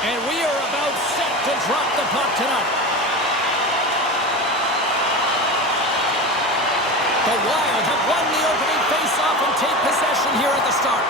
And we are about set to drop the puck tonight. The Wild have won the opening face-off and take possession here at the start.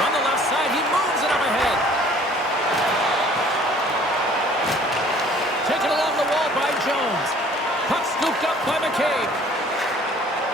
From the left side, he moves it up ahead. Taken along the wall by Jones. Puck scooped up by McCabe.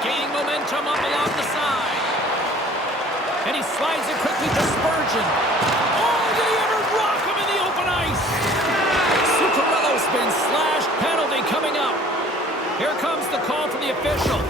Gaining momentum up along the side. And he slides it quickly to Spurgeon. Oh, did he ever rock him in the open ice? Zuccarello spin slash penalty coming up. Here comes the call from the official.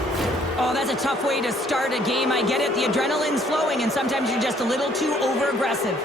Oh, that's a tough way to start a game. I get it. The adrenaline's flowing, and sometimes you're just a little too over-aggressive.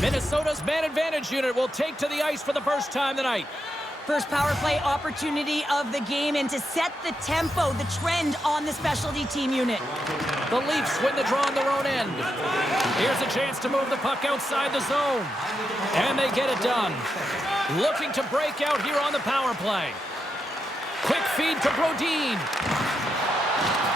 Minnesota's man advantage unit will take to the ice for the first time tonight. First power play opportunity of the game, and to set the tempo, the trend on the specialty team unit. The Leafs win the draw on their own end. Here's a chance to move the puck outside the zone. And they get it done. Looking to break out here on the power play. Quick feed to Brodin.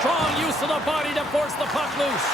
Strong use of the body to force the puck loose.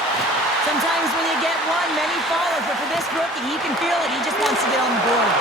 Sometimes when you get one, many follow, but for this rookie, he can feel it. He just wants to get on the board.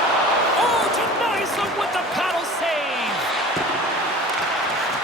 Oh, denies them with the paddle save.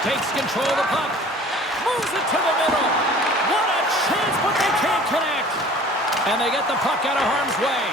Takes control of the puck. Moves it to the middle. What a chance, but they can't connect. And they get the puck out of harm's way.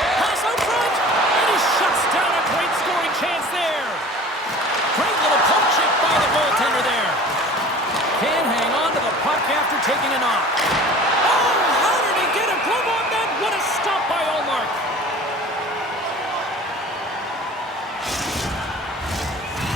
Pass out front. And he shuts down a great scoring chance there. Great little poke check by the goaltender there. Can't hang on to the puck after taking a knock. Oh, how did he get a glove on that? What a stop by Ullmark.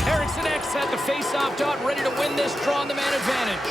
Eriksson X at the face-off dot, ready to win this draw on the man advantage.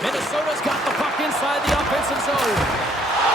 Minnesota's got the puck inside the offensive zone.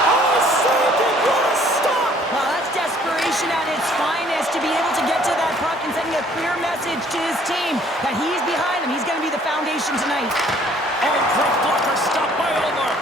Oh, saved it! What a stop! Well, that's desperation at its finest, to be able to get to that puck and sending a clear message to his team that he's behind him. He's going to be the foundation tonight. Oh, great blocker stop by Ullmark.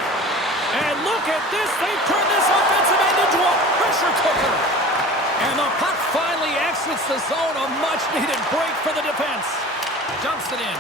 And look at this. They've turned this offensive end into a pressure cooker. And the puck finally exits the zone. A much-needed break for the defense. Dumps it in.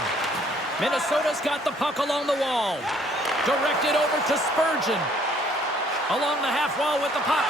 Minnesota's got the puck along the wall. Directed over to Spurgeon. Along the half wall with the puck.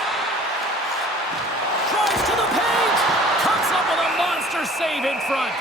Drives to the paint. Comes up with a monster save in front.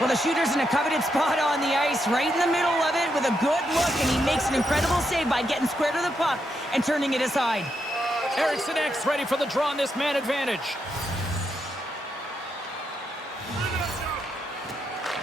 Well, the shooter's in a coveted spot on the ice, right in the middle of it with a good look, and he makes an incredible save by getting square to the puck and turning it aside. Eriksson X ready for the draw on this man advantage.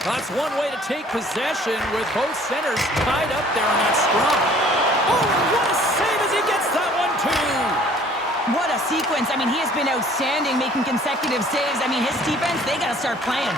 That's one way to take possession with both centers tied up there on that scrum. Oh, what a save as he gets that one, too. What a sequence. I mean, he has been outstanding, making consecutive saves. I mean, his defense, they got to start playing.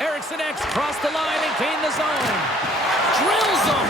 Eriksson X crossed the line and gained the zone. Drills him.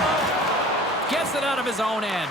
Gets it out of his own end.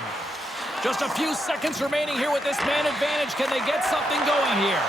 Just a few seconds remaining here with this man advantage. Can they get something going here?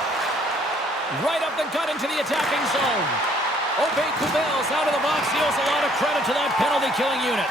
Right up the gut into the attacking zone. Kubel's out of the box. Deals a lot of credit to that penalty-killing unit.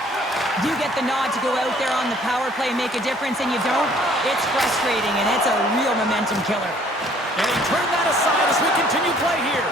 You get the nod to go out there on the power play and make a difference, and you don't. It's frustrating, and it's a real momentum killer. And he turned that aside as we continue play here.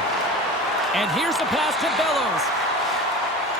And here's the pass to Bellows.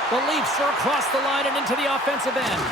The Leafs are across the line and into the offensive end.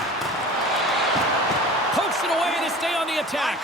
Pokes it away to stay on the attack.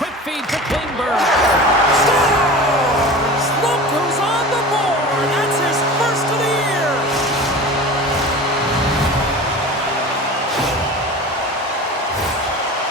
Quick feed to Klingberg. Scores! Look who's on the board. That's his first of the year.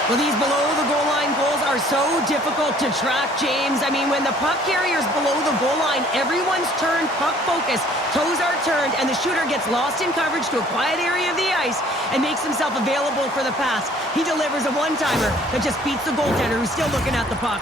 Well, these below-the-goal line goals are so difficult to track, James. I mean, when the puck carrier's below the goal line, everyone's turned puck focus, toes are turned, and the shooter gets lost in coverage to a quiet area of the ice and makes himself available for the pass. He delivers a one-timer that just beats the goaltender who's still looking at the puck.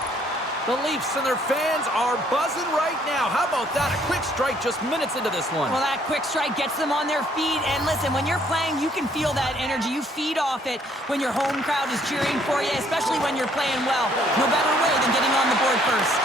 The Leafs and their fans are buzzing right now. How about that? A quick strike just minutes into this one. Well, that quick strike gets them on their feet. And listen, when you're playing, you can feel that energy. You feed off it when your home crowd is cheering for you, especially when you're playing well. No better way than getting on the board first.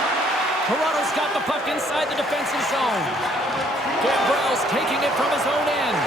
Toronto's got the puck inside the defensive zone. Gambrell's taking it from his own end.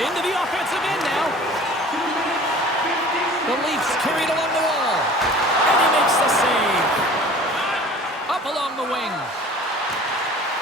Into the offensive end now. The Leafs carry it along the wall. And he makes the save. Up along the wing.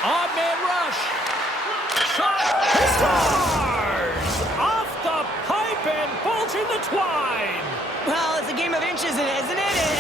Odd man rush. Shot. He scores! Off the pipe and bulging the twine. Well, it's a game of inches, isn't it?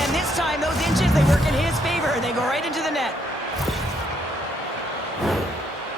And this time, those inches, they work in his favor. They go right into the net.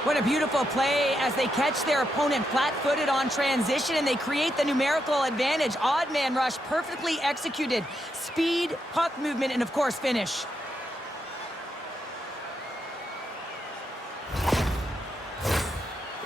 What a beautiful play as they catch their opponent flat-footed on transition and they create the numerical advantage. Odd man rush, perfectly executed. Speed, puck movement, and of course, finish.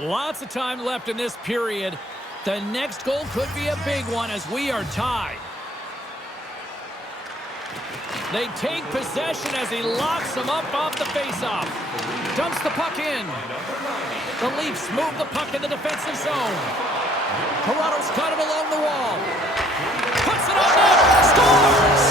Lots of time left in this period. The next goal could be a big one as we are tied. They take possession as he locks them up off the faceoff. Dumps the puck in. The Leafs move the puck in the defensive zone. Toronto's got it along the wall. Puts it on net. Scores!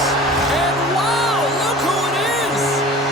And wow, look who it is.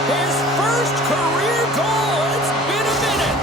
His first career goal. It's been a minute.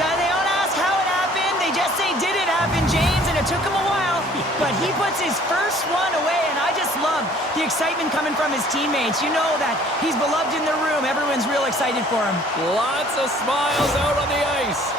They don't ask how it happened. They just say, did it happen, James? And it took him a while. But he puts his first one away, and I just love the excitement coming from his teammates. You know that he's beloved in the room. Everyone's real excited for him. Lots of smiles out on the ice.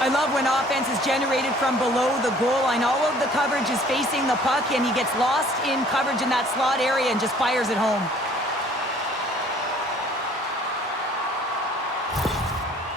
I love when offense is generated from below the goal line. All of the coverage is facing the puck, and he gets lost in coverage in that slot area and just fires it home.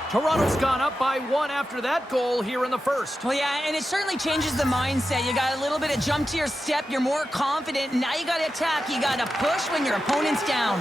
Toronto's gone up by one after that goal here in the first. Well, yeah, and it certainly changes the mindset. You got a little bit of jump to your step. You're more confident. And now you got to attack. You got to push when your opponent's down.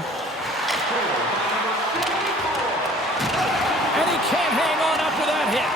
And he can't hang on after that hit.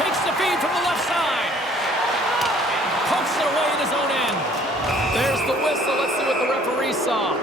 Takes the feed from the left side. Pokes it away in his own end. There's the whistle. Let's see what the referee saw.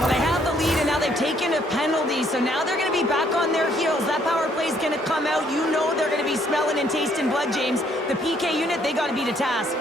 Well, they have the lead, and now they've taken a penalty, so now they're going to be back on their heels. That power play is going to come out. You know they're going to be smelling and tasting blood, James. The PK unit, they got to beat a task.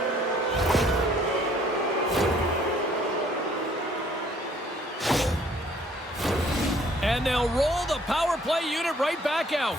And they'll roll the power play unit right back out.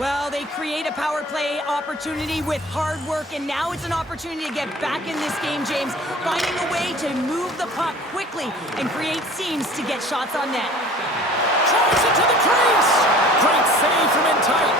Well, they create a power play opportunity with hard work, and now it's an opportunity to get back in this game, James, finding a way to move the puck quickly and create seams to get shots on net. Drives it to the crease. Great save from in tight.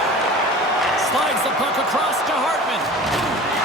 Slides the puck across to Hartman.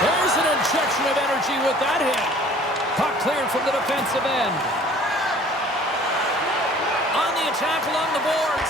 There's an injection of energy with that hit. Puck cleared from the defensive end. On the attack along the boards.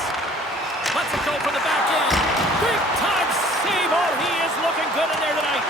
Lets it go for the back end. Big time save. Oh, he is looking good in there tonight.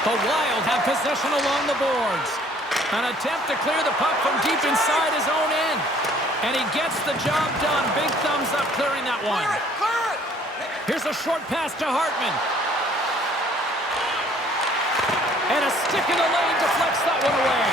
The Wild have possession along the boards. An attempt to clear the puck from deep inside his own end. And he gets the job done. Big thumbs up clearing that one. Clear it. Here's a short pass to Hartman. And a stick in the lane deflects that one away.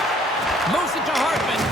Moves it to Hartman.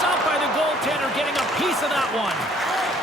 Stopped by the goaltender, getting a piece of that one.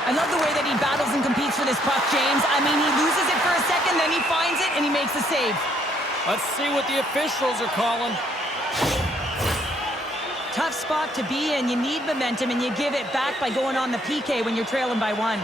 I love the way that he battles and competes for this puck, James. I mean, he loses it for a second, then he finds it, and he makes the save. Let's see what the officials are calling. Tough spot to be in. You need momentum, and you give it back by going on the PK when you're trailing by 1.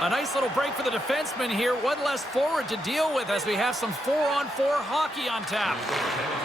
A nice little break for the defenseman here. One less forward to deal with as we have some 4-on-4 hockey on tap.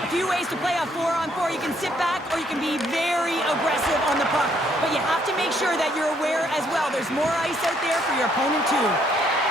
A few ways to play a 4-on-4. You can sit back or you can be very aggressive on the puck. But you have to make sure that you're aware as well. There's more ice out there for your opponent too.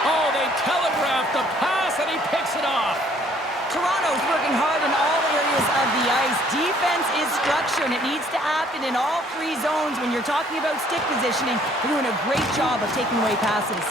Oh, they telegraphed the pass and he picks it off. Toronto's working hard in all areas of the ice. Defense is structure, and it needs to happen in all 3 zones. When you're talking about stick positioning, they're doing a great job of taking away passes.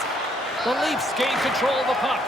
The Leafs gain control of the puck.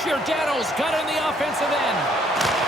Giordano's got it in the offensive end.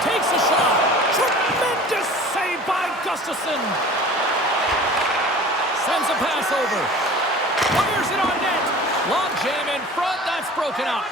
Takes a shot. Tremendous save by Gustafsson. Sends a pass over. Fires it on net. Long jam in front. That's broken up.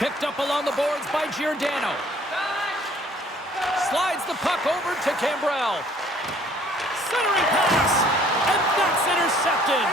Picked up along the boards by Giordano. Slides the puck over to Cambrell. Centering pass. And that's intercepted.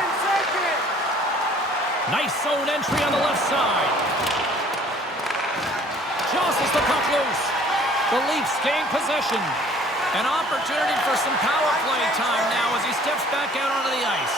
Nice zone entry on the left side. Jostles the puck loose. The Leafs gain possession. An opportunity for some power play time now as he steps back out onto the ice.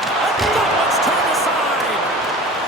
And that one's turned aside.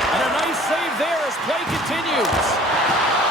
And a nice save there as play continues.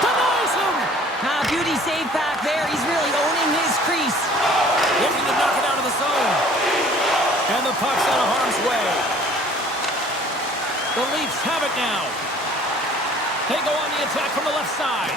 Denies him. Beauty save back there. He's really owning his crease. Looking to knock it out of the zone. And the puck's out of harm's way. The Leafs have it now. They go on the attack from the left side.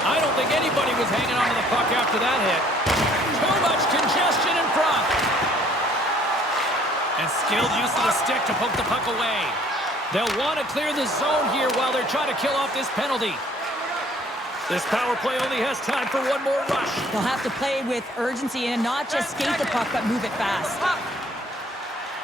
I don't think anybody was hanging on to the puck after that hit. Too much congestion in front. And skilled use of the stick to poke the puck away. They'll want to clear the zone here while they're trying to kill off this penalty. This power play only has time for one more rush. They'll have to play with urgency and not just skate the puck, but move it fast.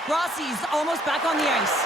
Rossi's almost back on the ice.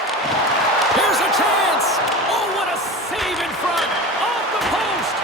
Here's a chance! Oh, what a save in front! Off the post!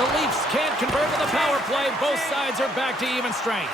The Leafs can't convert to the power play. Both sides are back to even strength.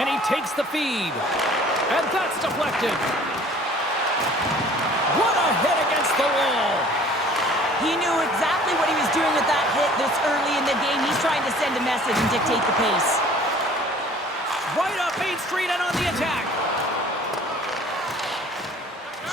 And he takes the feed. And that's deflected. What a hit against the wall! He knew exactly what he was doing with that hit this early in the game. He's trying to send a message and dictate the pace. Right up Main Street and on the attack.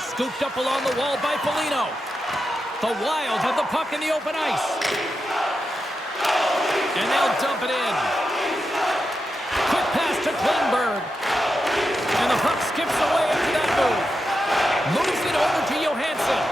Scooped up along the wall by Foligno. The Wild have the puck in the open ice. And they'll dump it in. Quick pass to Klingberg. And the puck skips away after that move. Moves it over to Johansson.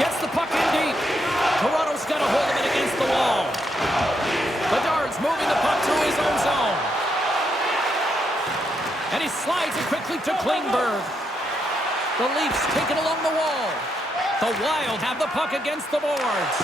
Gets the puck in deep. Toronto's got a hold of it against the wall. Bedard's moving the puck through his own zone. And he slides it quickly to Klingberg. The Leafs take it along the wall. The Wild have the puck against the boards.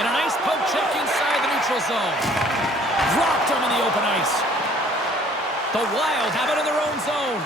And a nice poke check inside the neutral zone. Dropped him in the open ice. The Wild have it in their own zone.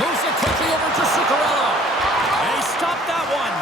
Moves it quickly over to Zuccarello. And he stopped that one.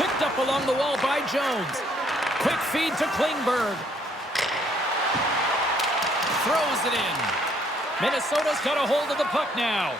Picked up along the wall by Jones. Quick feed to Klingberg. Throws it in. Minnesota's got a hold of the puck now.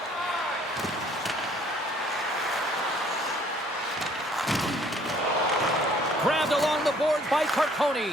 Grabbed along the board by Carcone.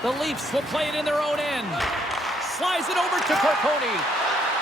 The Leafs will play it in their own end. Slides it over to Carcone.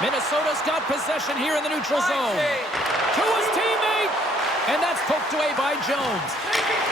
Minnesota's got possession here in the neutral zone. To his teammate. And that's poked away by Jones.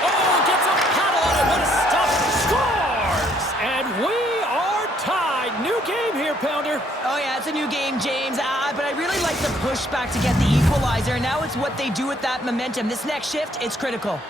Oh, gets a paddle on it. What a stop. Scores! And we are tied. New game here, Pounder. Oh, yeah, it's a new game, James. But I really like the pushback to get the equalizer. And now it's what they do with that momentum. This next shift, it's critical.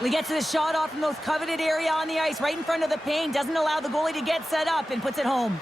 He gets the shot off the most coveted area on the ice, right in front of the paint. Doesn't allow the goalie to get set up and puts it home.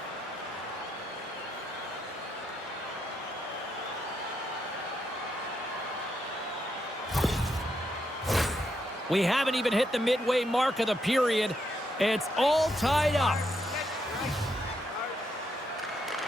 We haven't even hit the midway mark of the period. It's all tied up.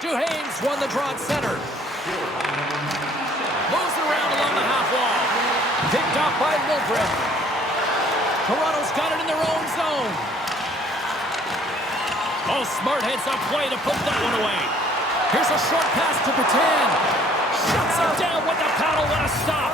Duhane's won the draw at center. Moves around along the half wall. Picked up by Wilgren. Toronto's got it in their own zone. Oh, smart heads-up play to put that one away. Here's a short pass to Batin. Shuts it down with the paddle. What a stop.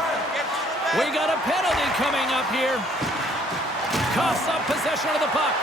We got a penalty coming up here. Coughs up possession of the puck.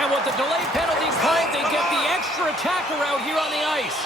And with the delay penalty called, they get the extra attacker out here on the ice.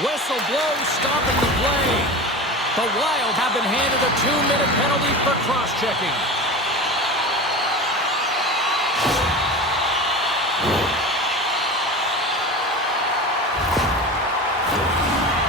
Whistle blows, stopping the play. The Wild have been handed a 2-minute penalty for cross-checking.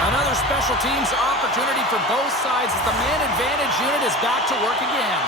Another special teams opportunity for both sides as the man advantage unit is back to work again.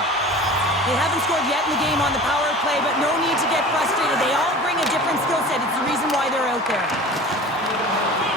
They haven't scored yet in the game on the power play, but no need to get frustrated. They all bring a different skill set. It's the reason why they're out there.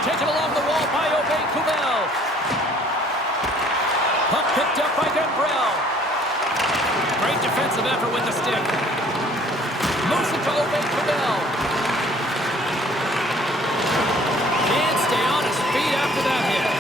Taken along the wall by Kubel. Puck picked up by Gambrell. Great defensive effort with the stick. Moves it to Kubel. Can't stay on his feet after that hit.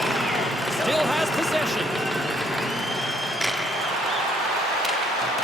Still has possession.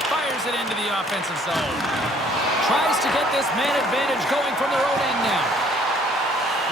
Fires it into the offensive zone. Tries to get this man advantage going from their own end now.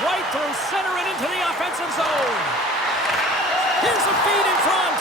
Right through center and into the offensive zone. Here's a feed in front.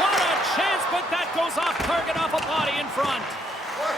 What a chance, but that goes off target off a body in front.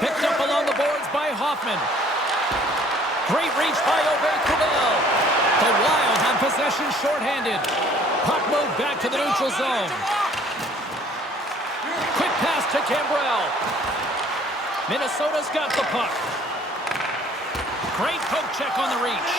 Picked up along the boards by Hoffman. Great reach by Kubel. The Wild have possession shorthanded. Puck moved back to the neutral zone. Quick pass to Gambrell. Minnesota's got the puck. Great poke check on the reach.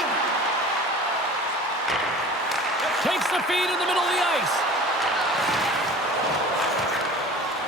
Takes the feed in the middle of the ice.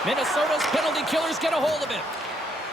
Minnesota's penalty killers get a hold of it.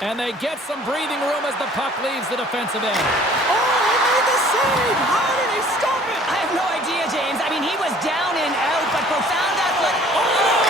And they get some breathing room as the puck leaves the defensive end. Oh, he made the save! How did he stop it? I have no idea, James. I mean, he was down and out, but profound athletic. Oh, no!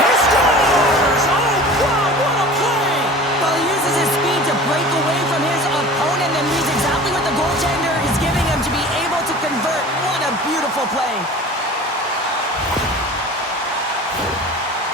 He scores! Oh, wow, what a play! Well, he uses his speed to break away from his opponent and reads exactly what the goaltender is giving him to be able to convert. What a beautiful play.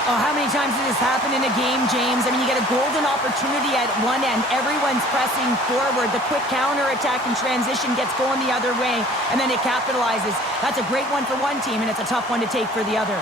Oh, how many times did this happen in a game, James? I mean, you get a golden opportunity at one end. Everyone's pressing forward. The quick counterattack and transition gets going the other way, and then it capitalizes. That's a great one for one team, and it's a tough one to take for the other.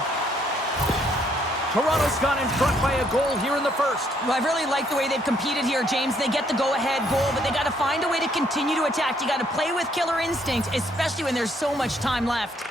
Toronto's gone in front by a goal here in the first. Well, I really like the way they've competed here, James. They get the go-ahead goal, but they got to find a way to continue to attack. You got to play with killer instinct, especially when there's so much time left.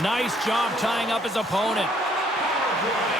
Nice job tying up his opponent.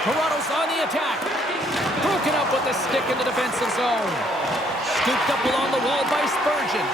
Toronto's on the attack. Broken up with the stick in the defensive zone. Scooped up along the wall by Spurgeon.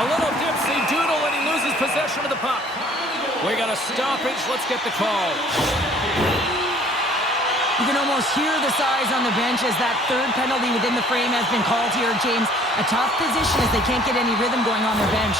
A little dipsy doodle and he loses possession of the puck. We got a stoppage. Let's get the call. You can almost hear the sighs on the bench as that third penalty within the frame has been called here, James. A tough position as they can't get any rhythm going on their bench.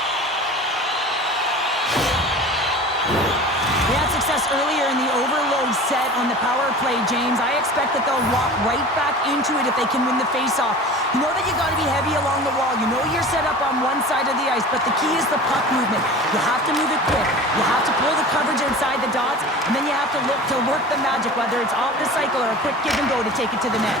They had success earlier in the overload set on the power play, James. I expect that they'll walk right back into it if they can win the faceoff. You know that you got to be heavy along the wall. You know you're set up on one side of the ice, but the key is the puck movement. You have to move it quick. You have to pull the coverage inside the dots, and then you have to look to work the magic, whether it's off the cycle or a quick give and go to take it to the net.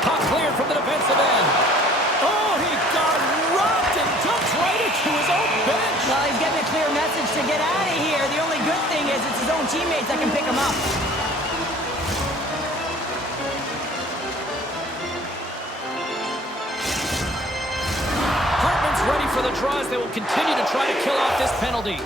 Puck cleared from the defensive end. Oh, he got rocked and dumped right into his own bench. Well, he's getting a clear message to get out of here. The only good thing is it's his own teammates that can pick him up. Hartman's ready for the draws. They will continue to try to kill off this penalty.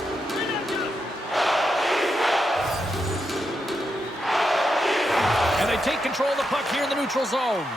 And they take control of the puck here in the neutral zone.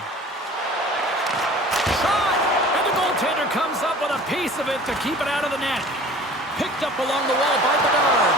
Shot! And the goaltender comes up with a piece of it to keep it out of the net. Picked up along the wall by Bedard.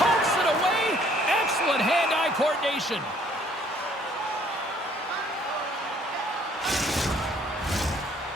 Pokes it away. Excellent hand-eye coordination.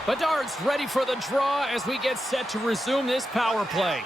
Bedard's ready for the draw as we get set to resume this power play.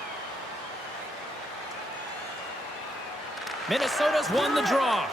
Minnesota's won the draw.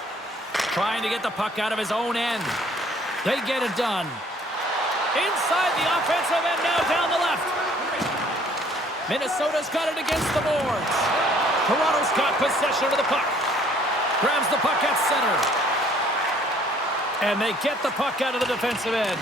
Trying to get the puck out of his own end. They get it done. Inside the offensive end now down the left. Minnesota's got it against the boards. Toronto's got possession of the puck. Grabs the puck at center. And they get the puck out of the defensive end.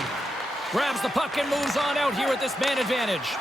Grabs the puck and moves on out here with this man advantage.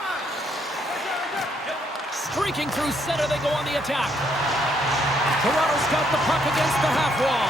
Streaking through center, they go on the attack. Toronto's got the puck against the half wall.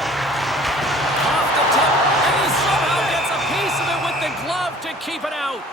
Off the tip, and he somehow gets a piece of it with the glove to keep it out.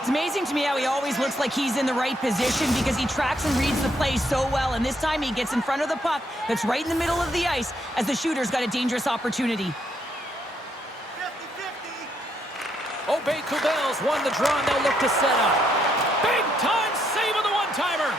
It's amazing to me how he always looks like he's in the right position because he tracks and reads the play so well. And this time he gets in front of the puck that's right in the middle of the ice as the shooter's got a dangerous opportunity. Kubel's won the draw, and they'll look to set up. Big time save of the one-timer.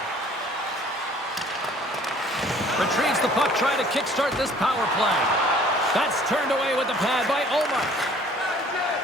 Retrieves the puck, trying to kickstart this power play. That's turned away with the pad by Ulmer.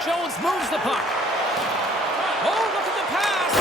Jones moves the puck. Oh, look at the pass.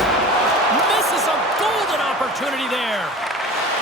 Misses a golden opportunity there.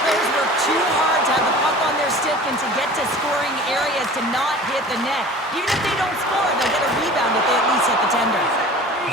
Players work too hard to have the puck on their stick and to get to scoring areas to not hit the net. Even if they don't score, they'll get a rebound if they at least hit the tender.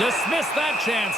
Dismiss that chance.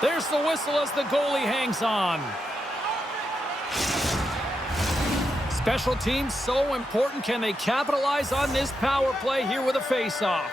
There's the whistle as the goalie hangs on. Special teams so important. Can they capitalize on this power play here with a face-off?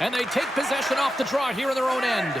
And they take possession off the draw here in their own end.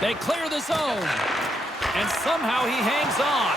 They clear the zone. And somehow he hangs on.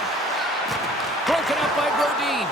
Broken up by Brodin.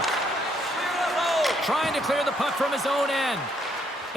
Trying to clear the puck from his own end.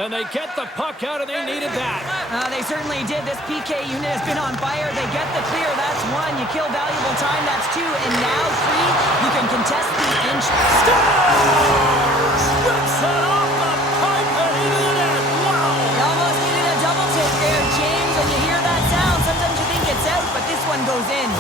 And they get the puck out, and they needed that. They certainly did. This PK unit has been on fire. They get the clear. That's one. You kill valuable time. That's two. And now three. You can contest the inch. Scores! Rips it off the pipe and into the net. Wow! You almost needed a double take there, James. When you hear that sound, sometimes you think it's out, but this one goes in.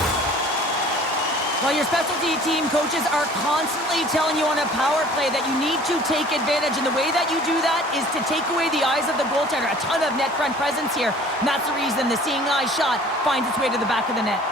Well, your specialty team coaches are constantly telling you on a power play that you need to take advantage, and the way that you do that is to take away the eyes of the goaltender. A ton of net front presence here, and that's the reason the seeing eye shot finds its way to the back of the net.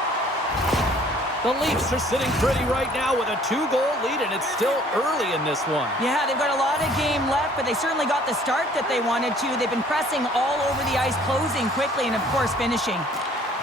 The Leafs are sitting pretty right now with a 2-goal lead, and it's still early in this one. Yeah, they've got a lot of game left, but they certainly got the start that they wanted to. They've been pressing all over the ice, closing quickly, and of course finishing.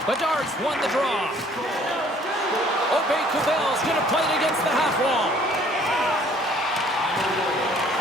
Bedard's won the draw. Kubel's going to play it against the half wall.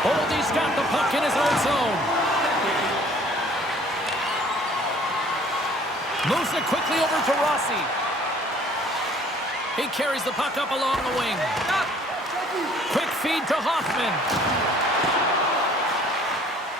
Boldy's got the puck in his own zone. Moves it quickly over to Rossi. He carries the puck up along the wing. Quick feed to Hoffman.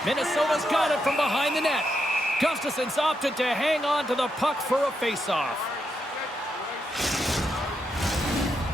Minnesota's got it from behind the net. Gustafson's opted to hang on to the puck for a face-off.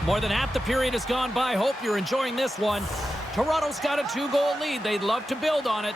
More than half the period has gone by. Hope you're enjoying this one. Toronto's got a 2-goal lead. They'd love to build on it.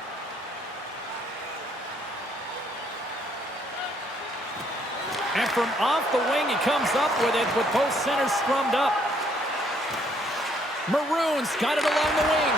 And from off the wing, he comes up with it with both centers strummed up. Maroon's got it along the wing.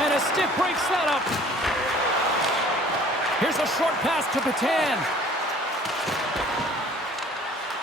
And a stick break setup. Here's a short pass to Patan.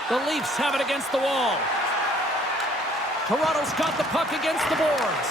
The Leafs have it against the wall. Toronto's got the puck against the boards.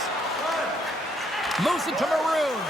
Moves it to Maroon.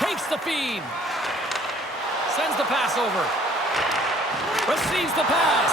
Takes the feed. Sends the pass over. Receives the pass.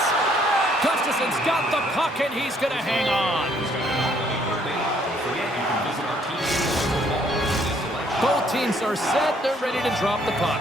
Gustafson's got the puck, and he's going to hang on. Both teams are set. They're ready to drop the puck.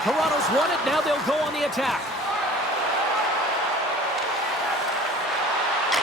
Toronto's won it. Now they'll go on the attack.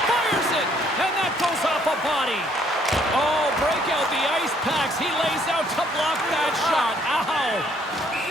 Fires it, and that goes off a body. Oh, break out the ice packs. He lays out to block that shot. Ow!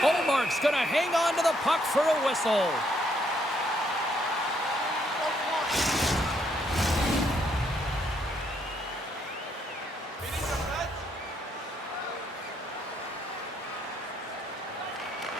Olmark's going to hang on to the puck for a whistle.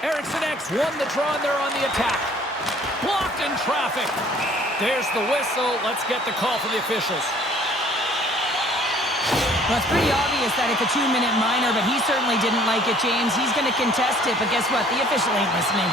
Eriksson X won the draw, and they're on the attack. Blocked in traffic. There's the whistle. Let's get the call from the officials. Well, it's pretty obvious that it's a 2-minute minor, but he certainly didn't like it, James. He's going to contest it, but guess what? The official ain't listening.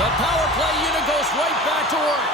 The power play unit goes right back to work.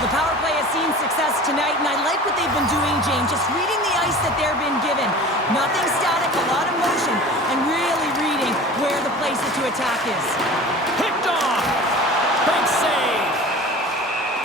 The power play has seen success tonight, and I like what they've been doing, James. Just reading the ice that they're being given. Nothing static, a lot of motion, and really reading where the places to attack is. Picked off. Big save.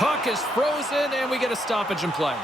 Puck is frozen, and we get a stoppage in play.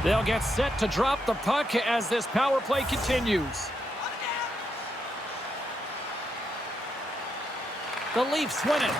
They'll get set to drop the puck as this power play continues. The Leafs win it.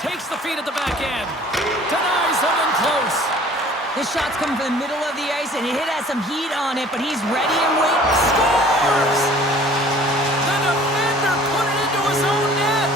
Takes the feed at the back end. Denies them in close. This shot's coming from the middle of the ice, and it has some heat on it, but he's ready and waiting. Scores! The defender put it into his own net.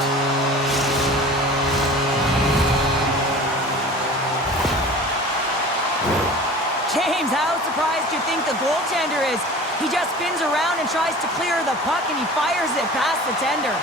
James, how surprised do you think the goaltender is? He just spins around and tries to clear the puck, and he fires it past the tender.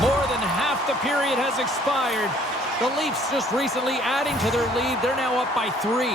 More than half the period has expired. The Leafs just recently adding to their lead. They're now up by 3.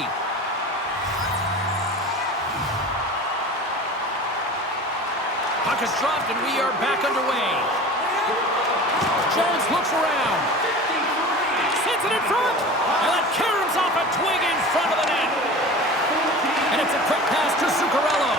Puck is dropped, and we are back underway. Jones looks around. Sends it in front. And that caroms off a twig in front of the net. And it's a quick pass to Zuccarello.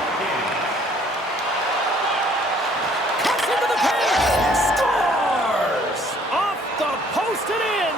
Cuts into the paint. Scores! Off the post and in.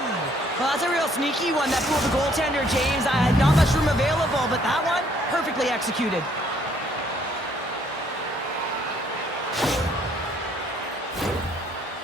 Well, that's a real sneaky one. That fooled the goaltender, James. I had not much room available, but that one, perfectly executed.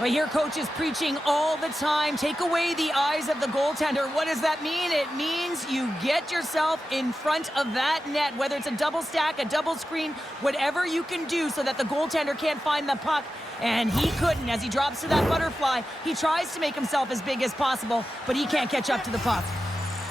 I hear coaches preaching all the time, take away the eyes of the goaltender. What does that mean? It means you get yourself in front of that net, whether it's a double stack, a double screen, whatever you can do so that the goaltender can't find the puck. And he couldn't. As he drops to that butterfly, he tries to make himself as big as possible, but he can't catch up to the puck.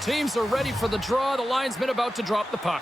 Teams are ready for the draw. The linesman about to drop the puck.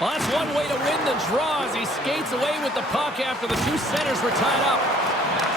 Well, that's one way to win the draw as he skates away with the puck after the two centers were tied up.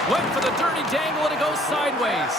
Went for the dirty dangle and it goes sideways.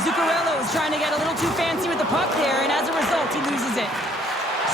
Zuccarello is trying to get a little too fancy with the puck there, and as a result, he loses it.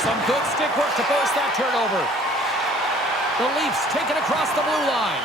Some good stick work to force that turnover. The Leafs take it across the blue line.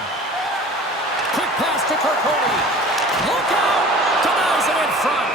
Quick pass to Kirkconnell. Look out! Denies him in front.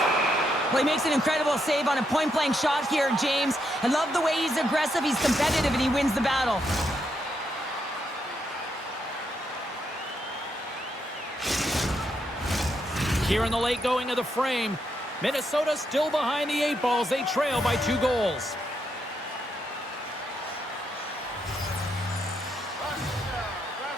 Well, he makes an incredible save on a point-blank shot here, James. I love the way he's aggressive, he's competitive, and he wins the battle. Here in the late going of the frame, Minnesota still behind the 8 balls. They trail by 2 goals.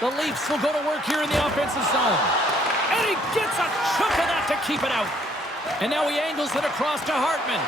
The Leafs will go to work here in the offensive zone. And he gets a chunk of that to keep it out. And now he angles it across to Hartman.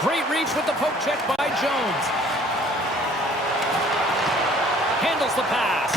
Great reach with the poke check by Jones. Handles the pass.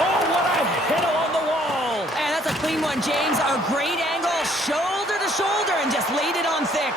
Oh, what a hit along the wall. And that's a clean one, James. A great angle, shoulder to shoulder, and just laid it on thick.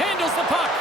Handles the puck.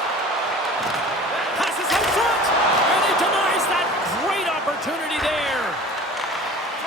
Passes out front. And he denies that great opportunity there.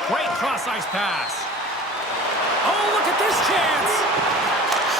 Great cross-ice pass. Oh, look at this chance.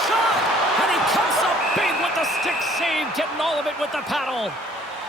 Shot. And he comes up big with the stick save, getting all of it with the paddle.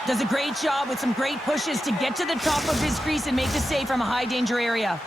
Does a great job with some great pushes to get to the top of his crease and make the save from a high-danger area.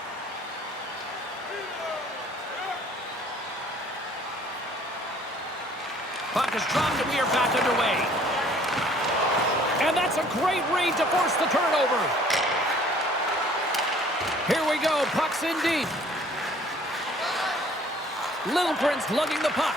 Puck is dropped and we are back underway. And that's a great read to force the turnover. Here we go. Puck's in deep. Littlegren's lugging the puck.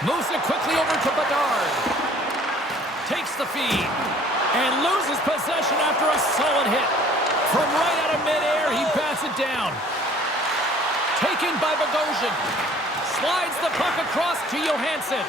Moves it quickly over to Bedard. Takes the feed. And loses possession after a solid hit. From right out of midair, he bats it down. Taken by Bogosian. Slides the puck across to Johansson.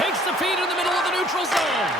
Takes the feed in the middle of the neutral zone.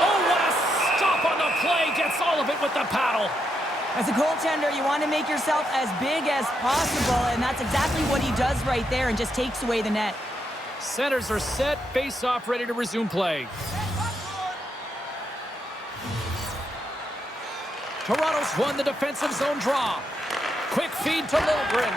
Oh, what a stop on the play. Gets all of it with the paddle. As a goaltender, you want to make yourself as big as possible, and that's exactly what he does right there and just takes away the net. Centers are set. Face-off ready to resume play. Toronto's won the defensive zone draw. Quick feed to Littlegren.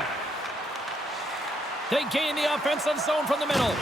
They gain the offensive zone from the middle.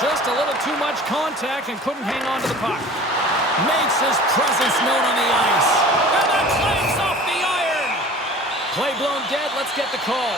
Just a little too much contact and couldn't hang on to the puck. Makes his presence known on the ice. And that clamps off the iron. Play blown dead. Let's get the call.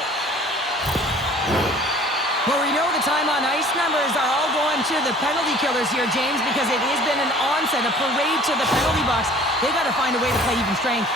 Well, we know the time on ice numbers are all going to the penalty killers here, James, because it has been an onset, a parade to the penalty box. They got to find a way to play even strength.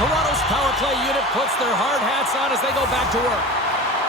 Toronto's power play unit puts their hard hats on as they go back to work.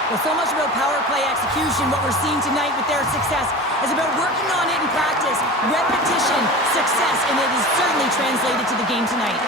Well, so much about power play execution. What we're seeing tonight with their success is about working on it in practice, repetition, success, and it is certainly translated to the game tonight.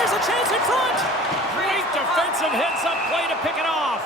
Here's a chance in front. Great defensive heads-up play to pick it off.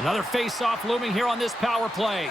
Another face-off looming here on this power play.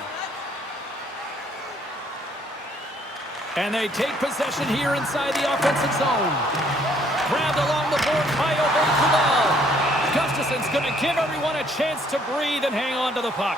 And they take possession here inside the offensive zone. Grabbed along the board by Kubel. Gustafson's going to give everyone a chance to breathe and hang on to the puck.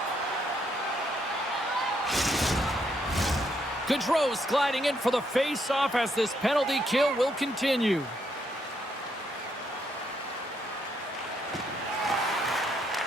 Gaudreau's gliding in for the face-off as this penalty kill will continue.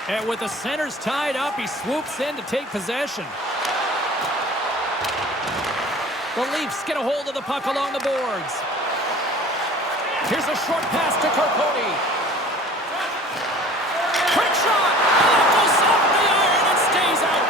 And with the centers tied up, he swoops in to take possession. The Leafs get a hold of the puck along the boards. Here's a short pass to Kirkconnell. Quick shot! And it goes off the iron and stays out.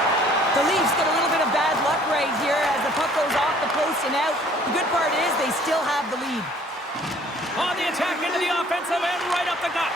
The Leafs get a little bit of bad luck right here as the puck goes off the post and out. The good part is they still have the lead. On the attack into the offensive end, right up the gut.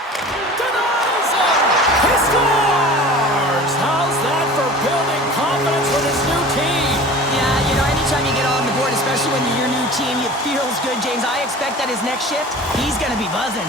Denies him! He scores! How's that for building confidence with his new team? Yeah, you know, anytime you get on the board, especially when you're your new team, it feels good, James. I expect that his next shift, he's going to be buzzing.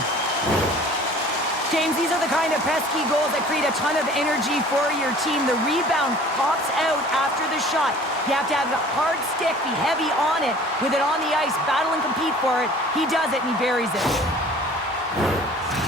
James, these are the kind of pesky goals that create a ton of energy for your team. The rebound pops out after the shot. You have to have a hard stick, be heavy on it, with it on the ice, battle and compete for it. He does it, and he buries it.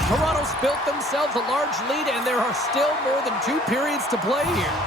Toronto's built themselves a large lead, and there are still more than 2 periods to play here.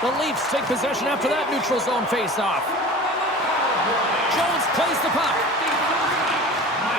The Leafs take possession after that neutral zone face-off. Jones plays the puck.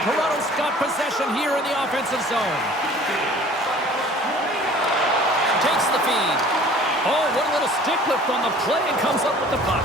Toronto's got possession here in the offensive zone. Takes the feed. Oh, what a little stick lift on the play and comes up with the puck.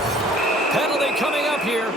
Penalty coming up here.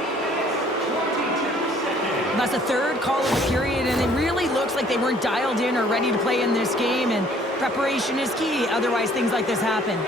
That's the third call of the period, and it really looks like they weren't dialed in or ready to play in this game, and preparation is key. Otherwise, things like this happen.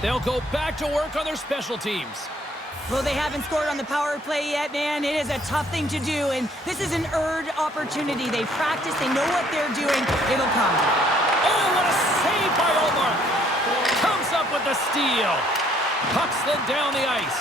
They'll go back to work on their special teams. Well, they haven't scored on the power play yet, man. It is a tough thing to do, and this is an earned opportunity. They practice, they know what they're doing. It'll come. Oh, what a save by Omar. Comes up with the steal. Puck slid down the ice.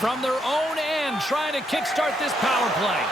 From their own end, trying to kickstart this power play.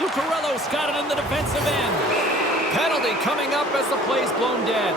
Zuccarello's got it in the defensive end. Penalty coming up as the play's blown dead.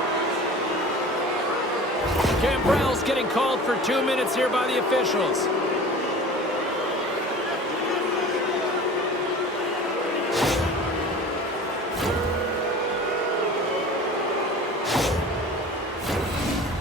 Gambrell's getting called for 2 minutes here by the officials.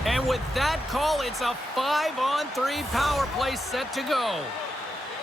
And with that call, it's a 5-on-3 power play set to go.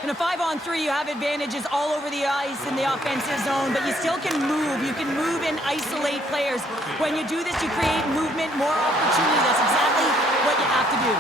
In a 5-on-3, you have advantages all over the ice in the offensive zone, but you still can move. You can move and isolate players. When you do this, you create movement, more opportunity. That's exactly what you have to do.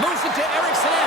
Moves it to Eriksson.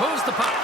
Moves the puck.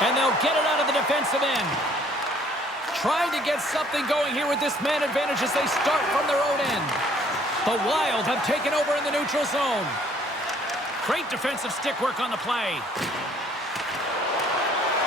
And they'll get it out of the defensive end. Trying to get something going here with this man advantage as they start from their own end. The Wild have taken over in the neutral zone. Great defensive stick work on the play.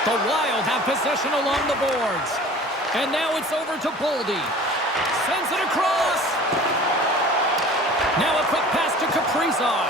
The Wild have possession along the boards. And now it's over to Boldy. Sends it across. Now a quick pass to Kaprizov.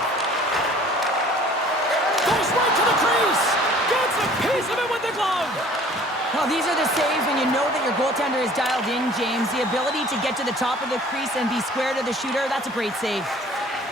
Goes right to the crease. Gets a piece of it with the glove. Well, these are the saves when you know that your goaltender is dialed in, James. The ability to get to the top of the crease and be square to the shooter, that's a great save.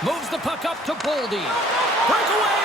Moves the puck up to Boldy. Breakaway.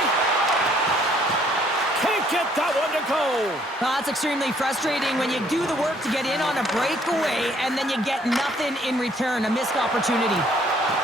Can't get that one to go. That's extremely frustrating when you do the work to get in on a breakaway and then you get nothing in return, a missed opportunity.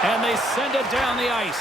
And they send it down the ice.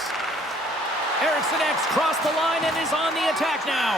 Eriksson X crossed the line and is on the attack now.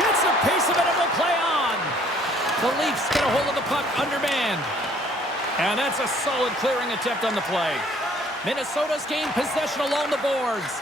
Gets a piece of it and will play on. The Leafs get a hold of the puck undermanned. And that's a solid clearing attempt on the play. Minnesota's gained possession along the boards.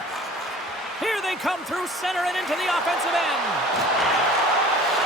Here they come through center and into the offensive end.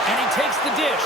And he takes the dish.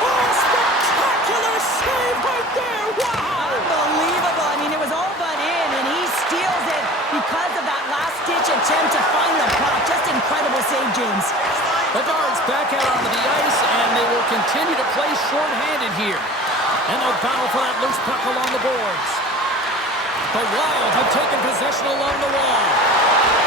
Oh, spectacular save right there. Wow. Unbelievable. I mean, it was all but in, and he steals it because of that last-ditch attempt to find the puck. Just incredible save, James. Bedard's back out onto the ice, and they will continue to play short-handed here. And they'll battle for that loose puck along the boards. The Wild have taken possession along the wall.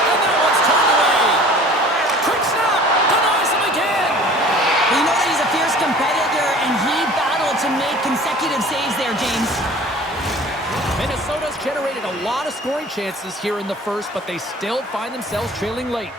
And that one's turned away. Quick snap. Denies him again. You know that he's a fierce competitor, and he battled to make consecutive saves there, James. Minnesota's generated a lot of scoring chances here in the first, but they still find themselves trailing late.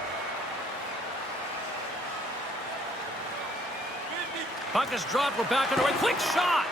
Puck is dropped. We're back underway. Quick shot.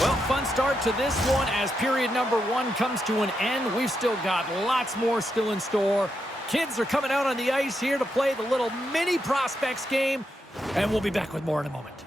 Well, fun start to this one as period number 1 comes to an end. We've still got lots more still in store. Kids are coming out on the ice here to play the little mini prospects game, and we'll be back with more in a moment.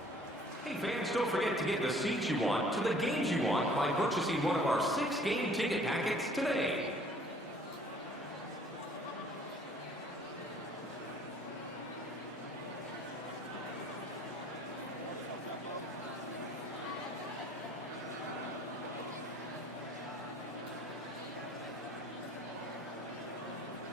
Hey fans, don't forget to get the seats you want to the games you want by purchasing one of our 6-game ticket packets today.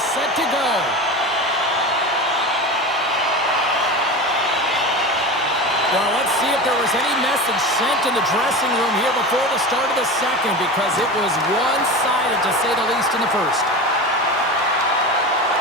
is set to go. Well, let's see if there was any message sent in the dressing room here before the start of the second, because it was one-sided, to say the least, in the first.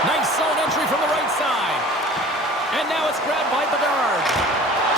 Nice zone entry from the right side. And now it's grabbed by Bedard.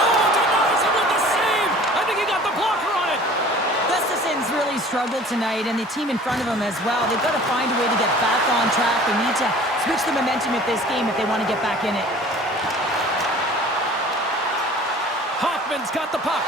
Oh, denies him with the save! I think he got the blocker on it. Gustafson's really struggled tonight, and the team in front of him as well. They've got to find a way to get back on track. They need to switch the momentum of this game if they want to get back in it. Hoffman's got the puck.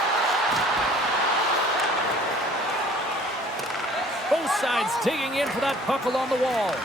Both sides digging in for that puck along the wall.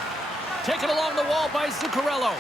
Taken along the wall by Zuccarello.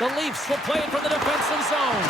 The Leafs will play it from the defensive zone.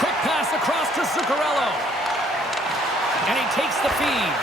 Quick pass across to Zuccarello. And he takes the feed.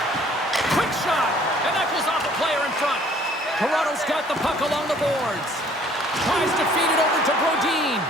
Quick shot. And that goes off a player in front. Toronto's got the puck along the boards. Tries to feed it over to Brodin.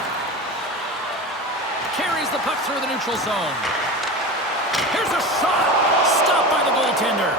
Carries the puck through the neutral zone. Here's a shot. Stopped by the goaltender.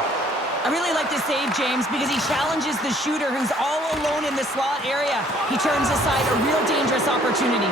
I really like this save, James, because he challenges the shooter who's all alone in the slot area. He turns aside a real dangerous opportunity.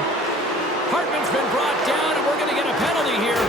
Hartman's been brought down, and we're going to get a penalty here.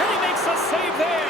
And he makes a save there.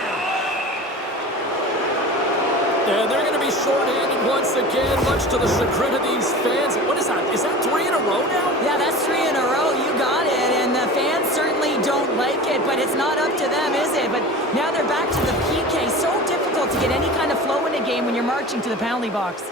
And they're going to be short-handed once again, much to the chagrin of these fans. What is that? Is that 3 in a row now? Yeah, that's 3 in a row. You got it. And the fans certainly don't like it, but it's not up to them, is it? But now they're back to the PK. So difficult to get any kind of flow in a game when you're marching to the penalty box.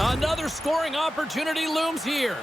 Another scoring opportunity looms here.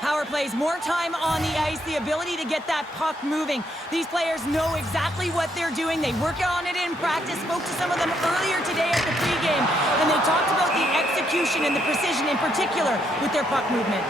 Power plays, more time on the ice, the ability to get that puck moving. These players know exactly what they're doing. They work on it in practice. Spoke to some of them earlier today at the pregame, and they talked about the execution and the precision in particular with their puck movement.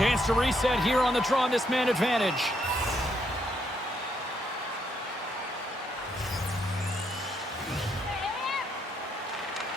Chance to reset here on the draw on this man advantage.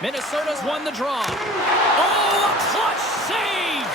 Minnesota's won the draw. Oh, a clutch save!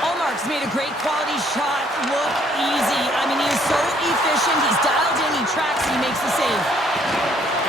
Ullmark's made a great quality shot look easy. I mean, he's so efficient. He's dialed in, he tracks, he makes the save.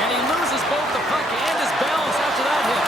And he loses both the puck and his balance after that hit.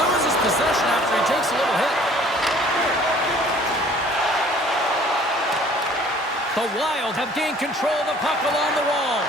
Loses possession after he takes a little hit. The Wild have gained control of the puck along the wall.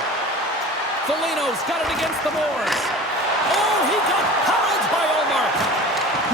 Foligno's got it against the boards. Oh, he got howled by Ullmark.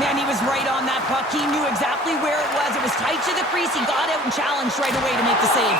Man, he was right on that puck. He knew exactly where it was. It was tight to the crease. He got out and challenged right away to make the save.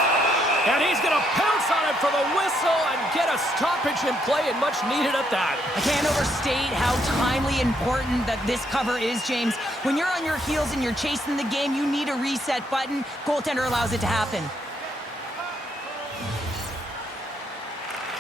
And he's going to pounce on it for the whistle and get a stoppage in play, and much needed at that. I can't overstate how timely important that this cover is, James. When you're on your heels and you're chasing the game, you need a reset button. Goaltender allows it to happen.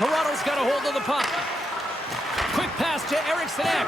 Toronto's got a hold of the puck. Quick pass to Eriksson Ek.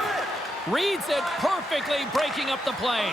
Reads it perfectly, breaking up the play.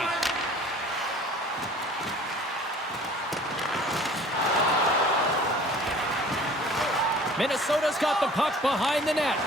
Minnesota's got the puck behind the net.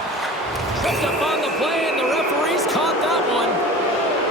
Tripped up on the play, and the referees caught that one.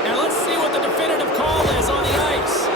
And let's see what the definitive call is on the ice.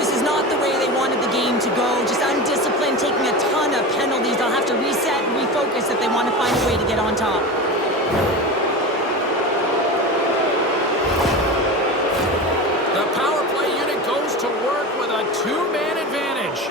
This is not the way they wanted the game to go. Just undisciplined, taking a ton of penalties. They'll have to reset and refocus if they want to find a way to get on top. The power play unit goes to work with a 2-man advantage.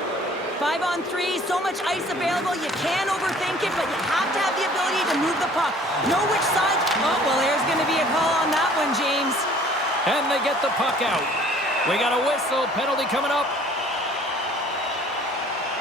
5-on-3, so much ice available. You can't overthink it, but you have to have the ability to move the puck. Know which side. Oh, well, there's going to be a call on that one, James. And they get the puck out. We got a whistle. Penalty coming up.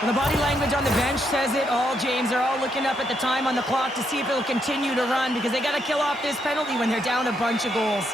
Well, the body language on the bench says it all, James. They're all looking up at the time on the clock to see if it'll continue to run, because they got to kill off this penalty when they're down a bunch of goals.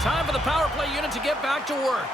Time for the power play unit to get back to work.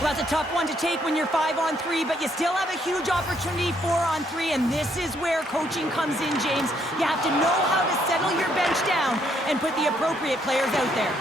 Well, that's a tough one to take when you're 5-on-3, but you still have a huge opportunity 4-on-3, and this is where coaching comes in, James. You have to know how to settle your bench down and put the appropriate players out there.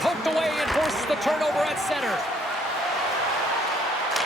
Poked away and forces the turnover at center.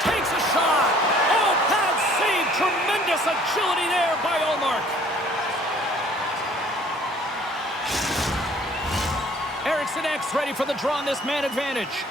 Takes a shot. Oh, pad save. Tremendous agility there by Ullmark. Eriksson Ek's ready for the draw on this man advantage.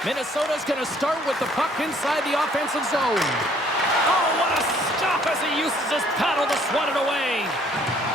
Minnesota's going to start with the puck inside the offensive zone. Oh, what a stop as he uses his paddle to swat it away.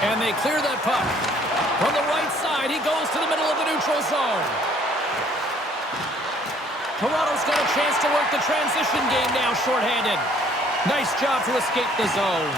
And they clear that puck. From the right side, he goes to the middle of the neutral zone. Toronto's got a chance to work the transition game now shorthanded. Nice job to escape the zone.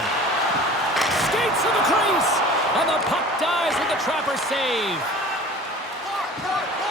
Skates to the crease. And the puck dies with the trapper save.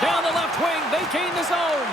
Down the left wing, they gain the zone.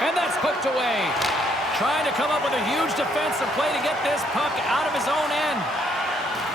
And that's poked away. Trying to come up with a huge defensive play to get this puck out of his own end.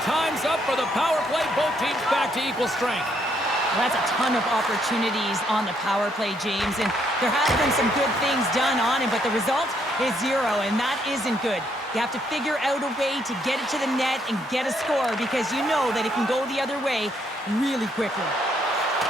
Time's up for the power play. Both teams back to equal strength. Well, that's a ton of opportunities on the power play, James. And there has been some good things done on it, but the result is 0, and that isn't good. You have to figure out a way to get it to the net and get a score because you know that it can go the other way really quickly.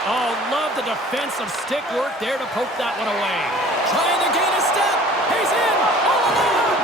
Oh, love the defensive stick work there to poke that one away. Trying to gain a step. He's in. All alone.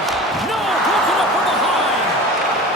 No, broken up from behind.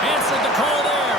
Answered the call there.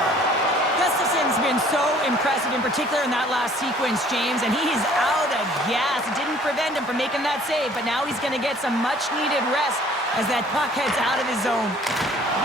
Gustafson's been so impressive, in particular in that last sequence, James, and he's out of gas. It didn't prevent him from making that save, but now he's going to get some much-needed rest as that puck heads out of his zone.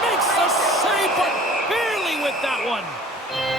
Makes the save, but barely with that one.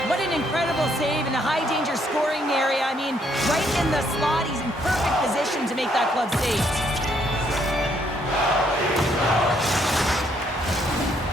What an incredible save in a high-danger scoring area. I mean, right in the slot, he's in perfect position to make that club save.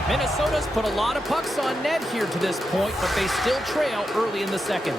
Minnesota's put a lot of pucks on net here to this point, but they still trail early in the second.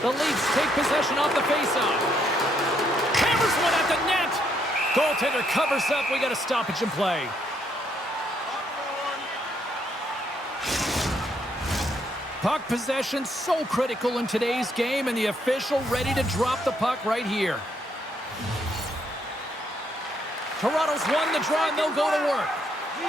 The Leafs take possession off the faceoff. Hammers one at the net. Goaltender covers up. We got a stoppage in play. Puck possession so critical in today's game, and the official ready to drop the puck right here. Toronto's won the draw, and they'll go to work.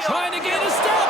Trying to gain a step.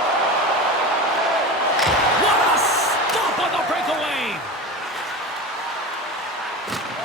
What a stop on the breakaway.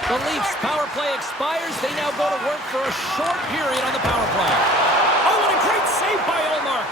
The Leafs' power play expires. They now go to work for a short period on the power play. Oh, what a great save by Ullmark.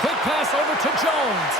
Quick pass over to Jones.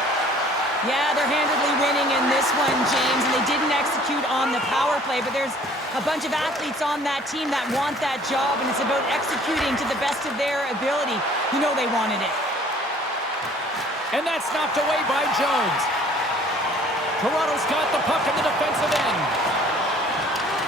Yeah, they're handedly winning in this one, James, and they didn't execute on the power play, but there's a bunch of athletes on that team that want that job, and it's about executing to the best of their ability. You know they wanted it. And that's knocked away by Jones. Toronto's got the puck in the defensive end.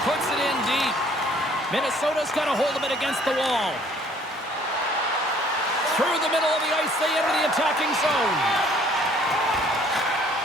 Puts it in deep. Minnesota's got a hold of it against the wall. Through the middle of the ice, they enter the attacking zone.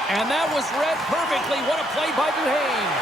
And that was read perfectly. What a play by Duhane.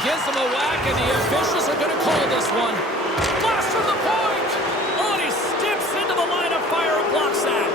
Gives him a whack, and the officials are going to call this one. Blast from the point. Oh, and he steps into the line of fire and blocks that.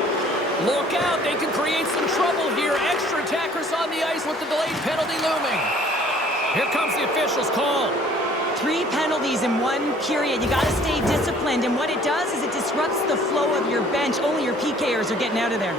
Look out. They can create some trouble here. Extra attackers on the ice with the delayed penalty looming. Here comes the officials' call. 3 penalties in 1 period. You got to stay disciplined, and what it does is it disrupts the flow of your bench. Only your PKers are getting out of there.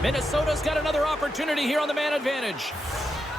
Minnesota's got another opportunity here on the man advantage.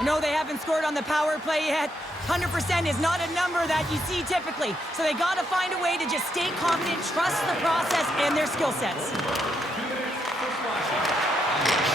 No, they haven't scored on the power play yet. 100% is not a number that you see typically. So they got to find a way to just stay confident, trust the process and their skill sets.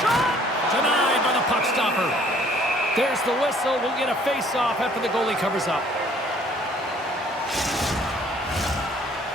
Shot! Denied by the puck stopper. There's the whistle. We'll get a face-off after the goalie covers up.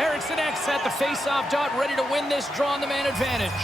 Eriksson X at the face-off dot, ready to win this draw on the man advantage.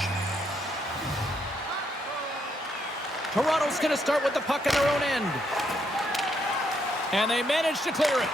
Toronto's going to start with the puck in their own end. And they manage to clear it.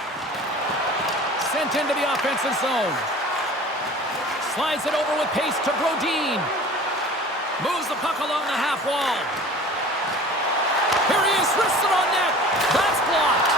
Sent into the offensive zone. Slides it over with pace to Brodin. Moves the puck along the half wall. Here he is, wristed on net. That's blocked.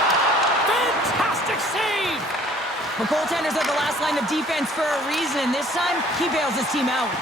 Fantastic save. The goaltenders are the last line of defense for a reason, and this time he bails his team out.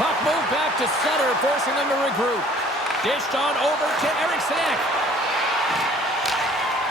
Puck moved back to center, forcing them to regroup. Dished on over to Eriksson.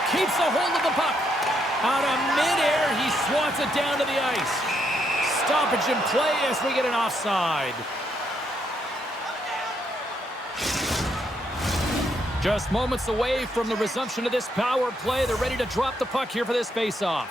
Keeps a hold of the puck. Out of midair, he swats it down to the ice. Stoppage in play as we get an offside. Just moments away from the resumption of this power play. They're ready to drop the puck here for this faceoff.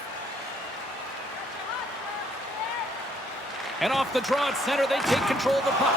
And off the draw at center, they take control of the puck.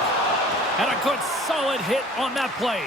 And a good solid hit on that play.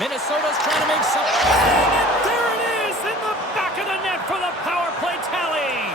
Minnesota's trying to make something. And there it is in the back of the net for the power play tally.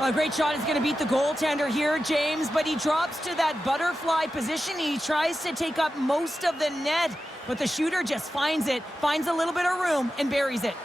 A great shot is going to beat the goaltender here, James, but he drops to that butterfly position. He tries to take up most of the net, but the shooter just finds it, finds a little bit of room, and buries it.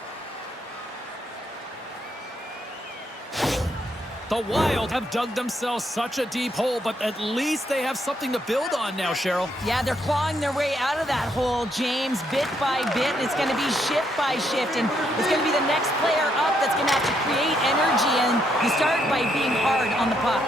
The Wild have dug themselves such a deep hole, but at least they have something to build on now, Cheryl. Yeah, they're clawing their way out of that hole, James, bit by bit. And it's going to be shift by shift, and it's going to be the next player up that's going to have to create energy, and you start by being hard on the puck.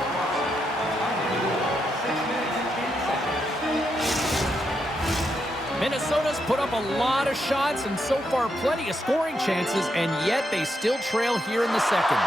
Minnesota's put up a lot of shots and so far plenty of scoring chances, and yet they still trail here in the second.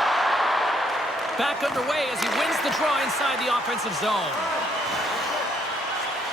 Back underway as he wins the draw inside the offensive zone.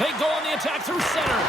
They go on the attack through center.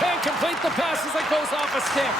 Can't complete the pass as it goes off a stick.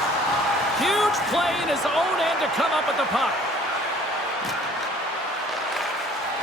Huge play in his own end to come up with the puck.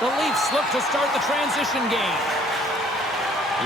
The Leafs look to start the transition game.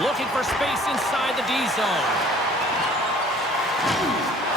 Looking for space inside the D zone.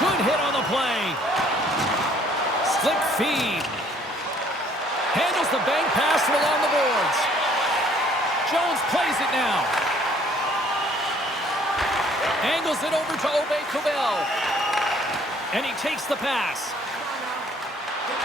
Good hit on the play. Slick feed. Handles the bank pass along the boards. Jones plays it now. Angles it over to Aube-Kubel. And he takes the pass.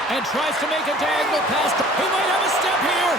And tries to make a diagonal pass. He might have a step here.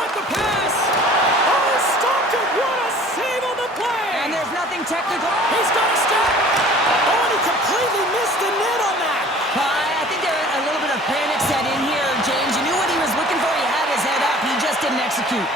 With the pass. Oh, stopped it. What a save on the play. And there's nothing technical. He's got a step. Oh, and he completely missed the net on that. I think there a little bit of panic set in here, James. You knew what he was looking for. He had his head up. He just didn't execute.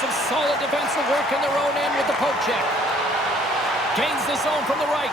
Some solid defensive work in their own end with the poke check. Gains the zone from the right.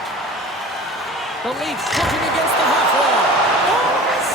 The Leafs looking against the half wall. Oh,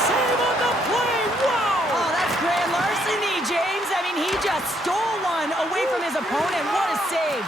save on the play. Wow. Oh, that's grand larceny, James. I mean, he just stole one away from his opponent. What a save.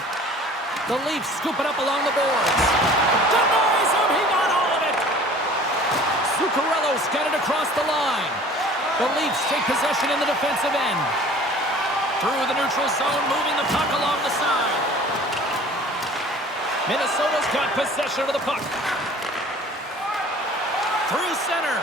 The Leafs scoop it up along the boards. Denies him. He got all of it. Zuccarello's got it across the line. The Leafs take possession in the defensive end. Through the neutral zone, moving the puck along the side. Minnesota's got possession of the puck. Through center.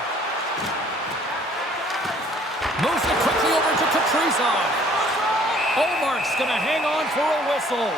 Moves it quickly over to Kaprizov. Omark's going to hang on for a whistle.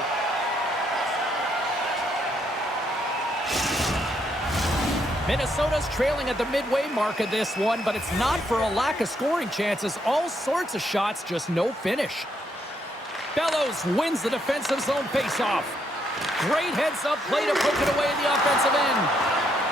Minnesota's trailing at the midway mark of this one, but it's not for a lack of scoring chances. All sorts of shots, just no finish. Bellows wins the defensive zone faceoff. Great heads-up play to poke it away in the offensive end.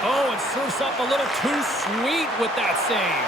Oh, and surfs up a little too sweet with that save.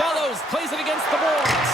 Bellows plays it against the boards.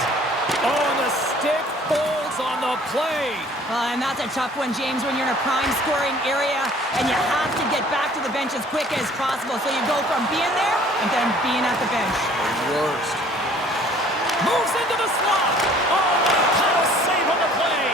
Oh, and the stick folds on the play. And that's a tough one, James, when you're in a prime scoring area and you have to get back to the bench as quick as possible. So you go from being there and then being at the bench. Worst. Moves into the slot. Oh, what a save on the play.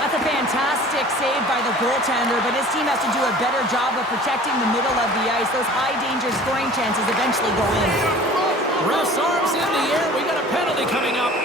That's a fantastic save by the goaltender, but his team has to do a better job of protecting the middle of the ice. Those high-danger scoring chances eventually go in. Ref's arms in the air. We got a penalty coming up.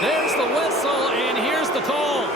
There's the whistle, and here's the call.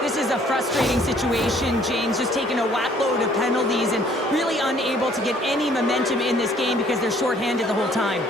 This is a frustrating situation, James, just taking a whackload of penalties and really unable to get any momentum in this game because they're shorthanded the whole time.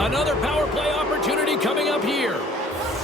Another power play opportunity coming up here.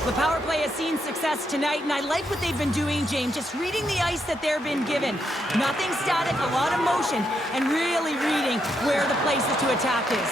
The power play has seen success tonight, and I like what they've been doing, James, just reading the ice that they've been given. Nothing static, a lot of motion, and really reading where the places to attack is.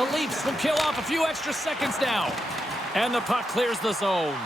The Leafs will kill off a few extra seconds now. And the puck clears the zone.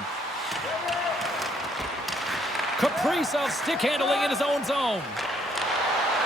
Kaprizov stick handling in his own zone.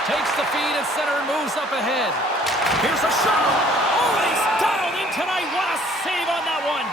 Takes the feed at center and moves up ahead. Here's a shot. Oh, and he's dialed in tonight. What a save on that one.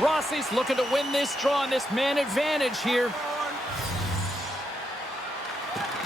Rossi's looking to win this draw on this man advantage here.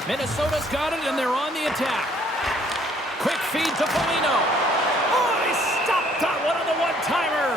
Minnesota's got it, and they're on the attack. Quick feed to Foligno. Oh, he stopped that one on the one-timer.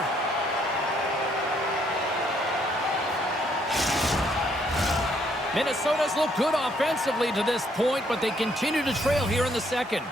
Minnesota's looked good offensively to this point, but they continue to trail here in the second.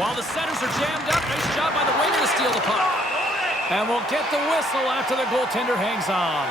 While the centers are jammed up, nice job by the winger to steal the puck. And we'll get the whistle after the goaltender hangs on.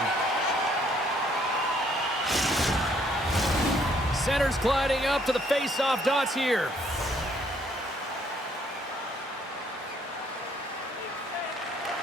Centers gliding up to the face-off dots here.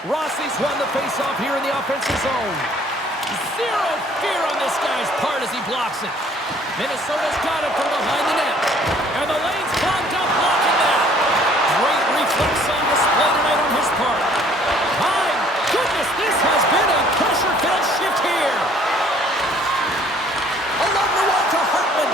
Rossi's won the face-off here in the offensive zone. Zero fear on this guy's part as he blocks it. Minnesota's got it from behind the net. And the lane's clogged up, blocking that. Great reflex on display tonight on his part. My goodness, this has been a pressure-filled shift here. Along the wall to Hartman.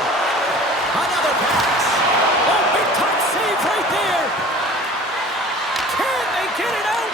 Another pass. Oh, big-time save right there. Can they get it out?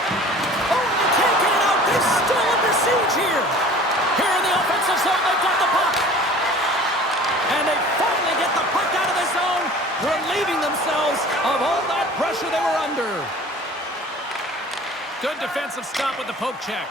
Oh, they can't get it out. They're still under siege here. Here in the offensive zone, they've got the puck. And they finally get the puck out of the zone, relieving themselves of all that pressure they were under. Good defensive stop with the poke check.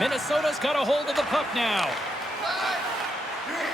Minnesota's got a hold of the puck now.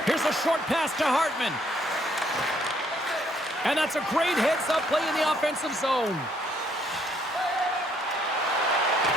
Here's a short pass to Hartman. And that's a great heads-up play in the offensive zone.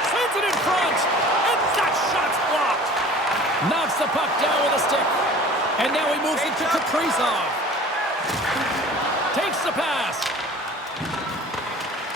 Sends it in front. And that shot's blocked. Knocks the puck down with a stick. And now he moves it to Kaprizov. Takes the pass.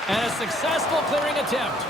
And a successful clearing attempt.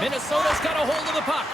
Minnesota's got a hold of the puck.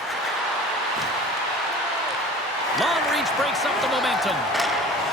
Long reach breaks up the momentum.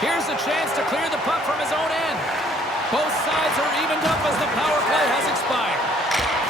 Here's a chance to clear the puck from his own end. Both sides are evened up as the power play has expired.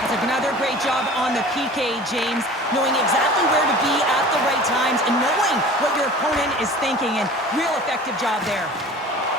That's another great job on the PK, James. Knowing exactly where to be at the right times and knowing what your opponent is thinking. And real effective job there.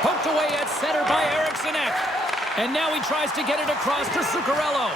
Poked away at center by Eriksson Ek. And now he tries to get it across to Zuccarello.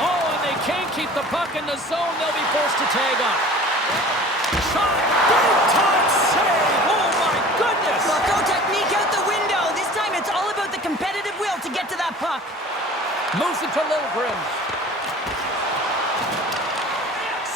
Oh, and they can't keep the puck in the zone. They'll be forced to tag up. Shot! Big-time save! Oh, my goodness! Well, throw technique out the window. This time it's all about the competitive will to get to that puck. Moves it to Liljegren.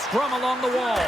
Scrum along the wall.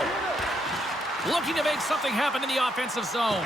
Looking to make something happen in the offensive zone.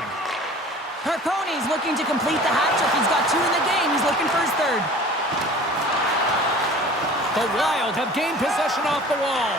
Harponi's looking to complete the hat trick. He's got 2 in the game. He's looking for his third. The Wild have gained possession off the wall.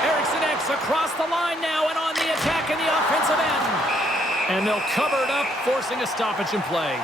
Eriksson Ek across the line now and on the attack in the offensive end. And they'll cover it up, forcing a stoppage in play.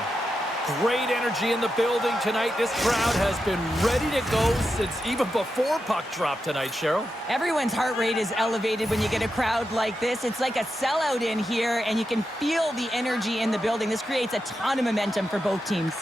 Great energy in the building tonight. This crowd has been ready to go since even before puck drop tonight, Cheryl. Everyone's heart rate is elevated when you get a crowd like this. It's like a sellout in here, and you can feel the energy in the building. This creates a ton of momentum for both teams.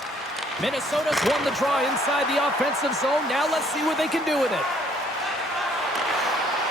Minnesota's won the draw inside the offensive zone. Now let's see what they can do with it.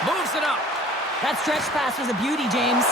Moves it up. That stretch pass was a beauty, James.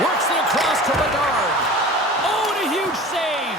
Works it across to Bedard. Oh, and a huge save.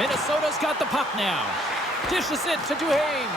Minnesota's got the puck now. Dishes it to Duhaime.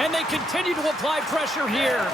And they continue to apply pressure here.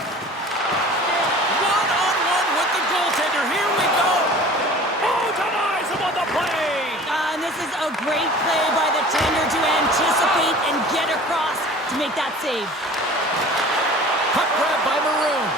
One-on-one with the goaltender. Here we go. Oh, denies him on the play. And this is a great play by the tender to anticipate and get across to make that save. Puck grab by Maroon.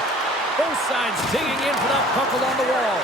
Both sides digging in for that puck along the wall.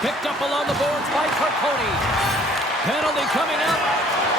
Picked up along the boards by Carponi. Penalty coming up.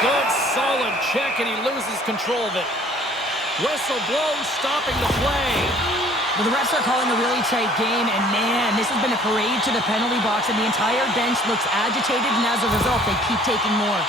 Good, solid check, and he loses control of it. Whistle blows, stopping the play. Well, the refs are calling a really tight game, and man, this has been a parade to the penalty box, and the entire bench looks agitated, and as a result, they keep taking more.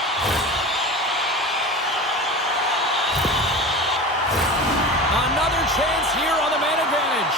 Another chance here on the man advantage.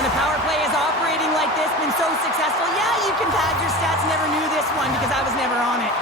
When the power play is operating like this, been so successful, yeah, you can pad your stats. Never knew this one because I was never on it.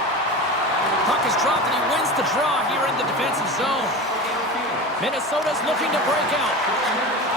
Puck is dropped, and he wins the draw here in the defensive zone. Minnesota's looking to break out.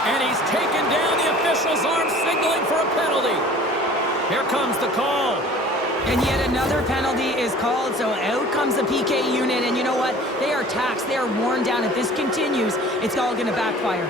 And he's taken down the official's arm, signaling for a penalty. Here comes the call. And yet another penalty is called, so out comes the PK unit. And you know what? They are taxed. They are worn down. If this continues, it's all going to backfire.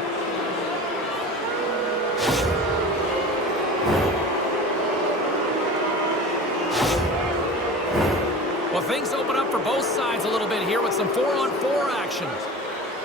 a little bit here with some 4-on-4 action.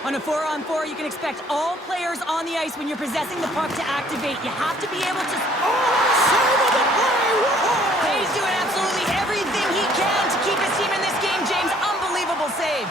On a 4-on-4, you can expect all players on the ice when you're possessing the puck to activate. You have to be able to... Save of the play! Whoa! He's doing absolutely everything he can to keep his team in this game, James. Unbelievable save.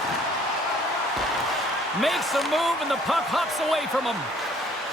Makes a move, and the puck hops away from him.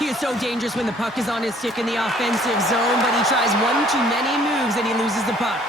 He is so dangerous when the puck is on his stick in the offensive zone, but he tries one too many moves and he loses the puck.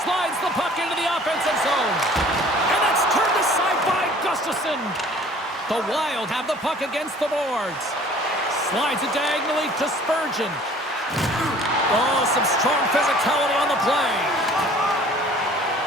Slides the puck into the offensive zone. And that's turned aside by Gustafsson. The Wild have the puck against the boards. Slides it diagonally to Spurgeon. Oh, some strong physicality on the play.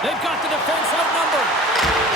They've got the defense outnumbered.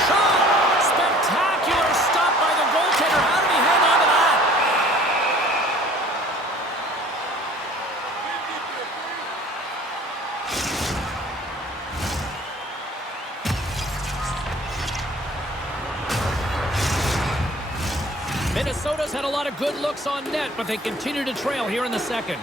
Shot! Spectacular stop by the goaltender. How did he hang on to that? Minnesota's had a lot of good looks on net, but they continue to trail here in the second.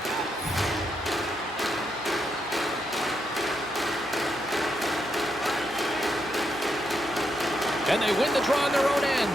And they win the draw on their own end.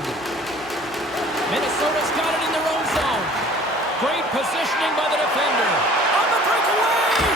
Minnesota's got it in their own zone. Great positioning by the defender. On the breakaway!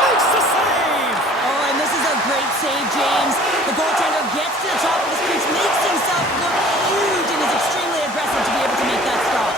Makes the save! Oh, and this is a great save, James. The goaltender gets to the top of his crease, makes himself look huge, and is extremely aggressive to be able to make that stop.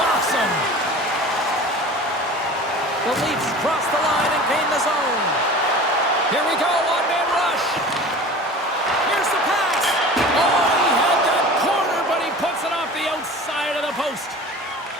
Rocks him. The Leafs cross the line and gain the zone. Here we go, one-man rush. Here's the pass. Oh, he had that corner, but he puts it off the outside of the post.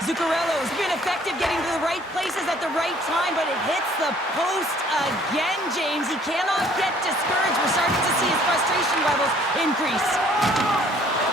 Zuccarello's been effective getting to the right places at the right time, but it hits the post again, James. He cannot get discouraged. We're starting to see his frustration levels increase.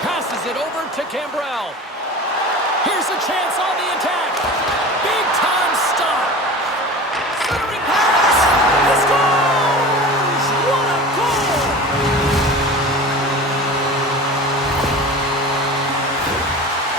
Passes it over to Cambrell. Here's a chance on the attack. Big time stop. Centering pass. He scores! What a goal!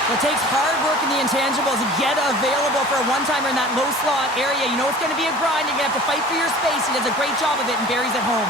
It takes hard work in the intangibles to get available for a one-timer in that low slot area. You know it's going to be a grind. You're going to have to fight for your space. He does a great job of it and buries it home.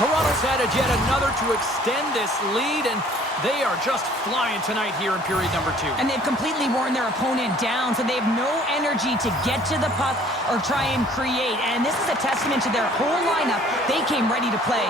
Toronto's added yet another to extend this lead, and they are just flying tonight here in period number 2. And they've completely worn their opponent down, so they have no energy to get to the puck or try and create. And this is a testament to their whole lineup. They came ready to play.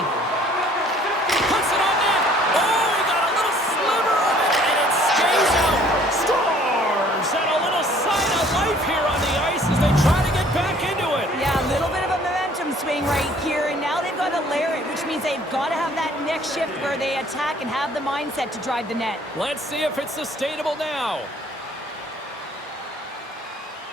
Puts it on net. Oh, he got a little sliver of it, and it stays out. Scores! And a little sign of life here on the ice as they try to get back into it. Yeah, a little bit of a momentum swing right here, and now they've got to layer it, which means they've got to have that next shift where they attack and have the mindset to drive the net. Let's see if it's sustainable now.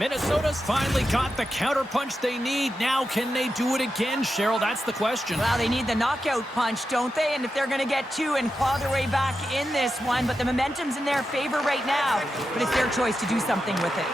Minnesota's finally got the counterpunch they need. Now, can they do it again, Cheryl? That's the question. Well, they need the knockout punch, don't they? And if they're going to get 2 and claw their way back in this one, but the momentum's in their favor right now. But it's their choice to do something with it.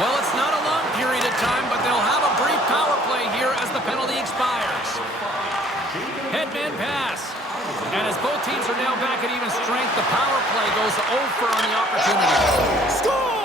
Well, it's not a long period of time, but they'll have a brief power play here as the penalty expires. Headman pass. And as both teams are now back at even strength, the power play goes over on the opportunity. Scores!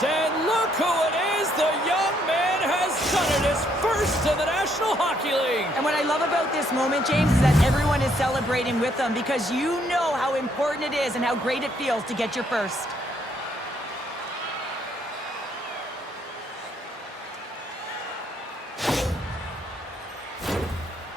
And look who it is. The young man has done it. His first in the National Hockey League. And what I love about this moment, James, is that everyone is celebrating with them because you know how important it is and how great it feels to get your first.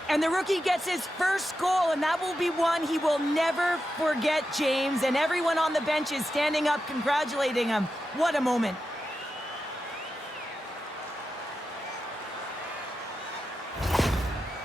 And the rookie gets his first goal, and that will be one he will never forget, James. And everyone on the bench is standing up, congratulating him. What a moment.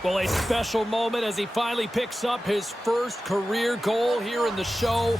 Well, a special moment as he finally picks up his first career goal here in the show.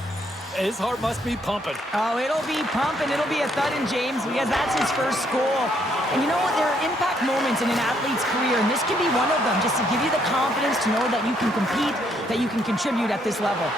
His heart must be pumping. Oh, it'll be pumping. It'll be a thudding, James, because that's his first goal. And you know what? There are impact moments in an athlete's career, and this can be one of them, just to give you the confidence to know that you can compete, that you can contribute at this level.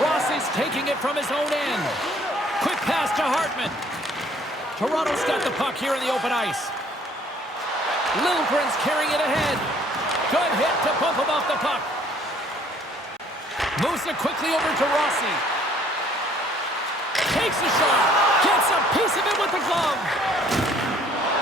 Rossi's taking it from his own end. Quick pass to Hartman. Toronto's got the puck here in the open ice. Lilgren's carrying it ahead. Good hit to bump him off the puck. Moves it quickly over to Rossi. Takes a shot. Gets a piece of it with the glove.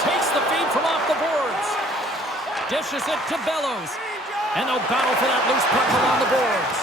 Takes the feed from off the boards. Dishes it to Bellows. And they'll battle for that loose puck along the boards.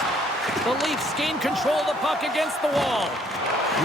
The Leafs gain control of the puck against the wall.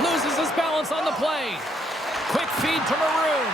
Loses his balance on the play. Quick feed to Maroon.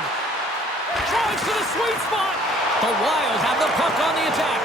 Drives to the sweet spot. The Wild have the puck on the attack.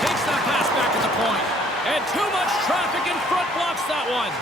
Takes that pass back at the point. And too much traffic in front blocks that one.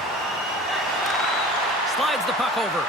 Slides the puck over.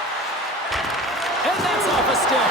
And that's off a stick.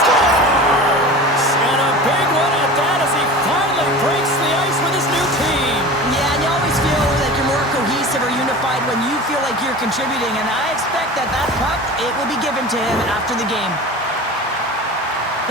Scores! And a big one at that as he finally breaks the ice with his new team. Yeah, and you always feel like you're more cohesive or unified when you feel like you're contributing. And I expect that puck, it will be given to him after the game.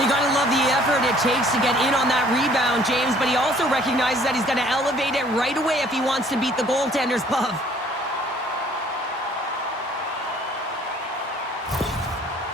You got to love the effort it takes to get in on that rebound, James, but he also recognizes that he's going to elevate it right away if he wants to beat the goaltender's glove.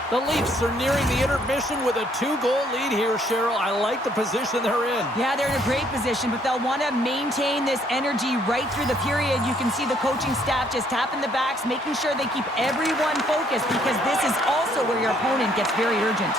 The Leafs are nearing the intermission with a 2-goal lead here, Cheryl. I like the position they're in. Yeah, they're in a great position, but they'll want to maintain this energy right through the period. You can see the coaching staff just tapping the backs, making sure they keep everyone focused, because this is also where your opponent gets very urgent.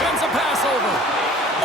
Sends a pass over.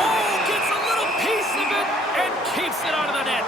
Oh, gets a little piece of it and keeps it out of the net.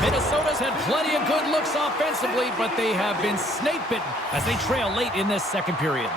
Minnesota's had plenty of good looks offensively, but they have been snake-bitten as they trail late in this second period.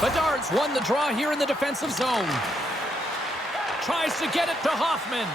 Bedard's won the draw here in the defensive zone. Tries to get it to Hoffman.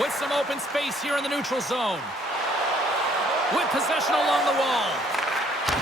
With some open space here in the neutral zone. With possession along the wall.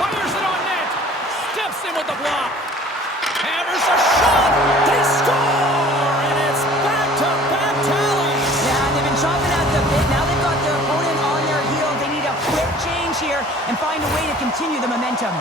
Fires it on net. Steps in with the block. Hammers a shot. They score! And it's back-to-back tallies. Yeah, they've been chopping at the bit. Now they've got their opponent on their heels. They need a quick change here and find a way to continue the momentum.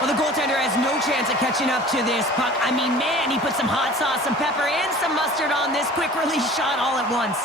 Well, the goaltender has no chance of catching up to this puck. I mean, man, he put some hot sauce, some pepper, and some mustard on this quick release shot all at once.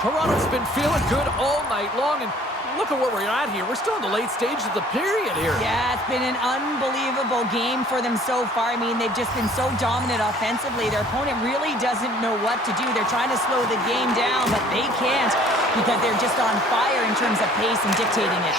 Toronto's been feeling good all night long, and look at where we're at here. We're still in the late stage of the period here. Yeah, it's been an unbelievable game for them so far. I mean, they've just been so dominant offensively. Their opponent really doesn't know what to do. They're trying to slow the game down, but they can't because they're just on fire in terms of pace and dictating it.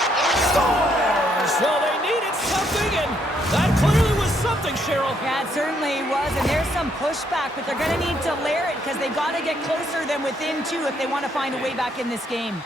Scores! Well, they needed something, and that clearly was something, Cheryl. Yeah, it certainly was, and there's some pushback, but they're going to need to layer it because they've got to get closer than within two if they want to find a way back in this game.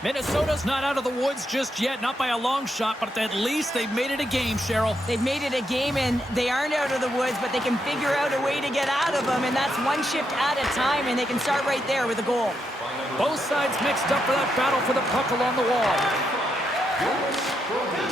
Minnesota's not out of the woods just yet, not by a long shot, but at least they've made it a game, Cheryl. They've made it a game, and they aren't out of the woods, but they can figure out a way to get out of them, and that's one shift at a time, and they can start right there with a goal. Both sides mixed up for that battle for the puck along the wall.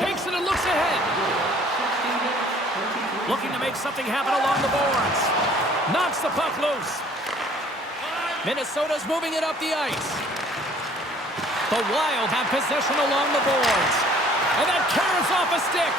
Takes it and looks ahead. Looking to make something happen along the boards. Knocks the puck loose. Minnesota's moving it up the ice. The Wild have possession along the boards. And that carries off a stick.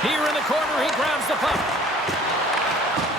Here in the corner, he grabs the puck.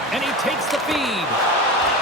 And he takes the feed.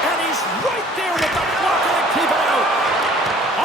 And he's right there with the blocker to keep it out.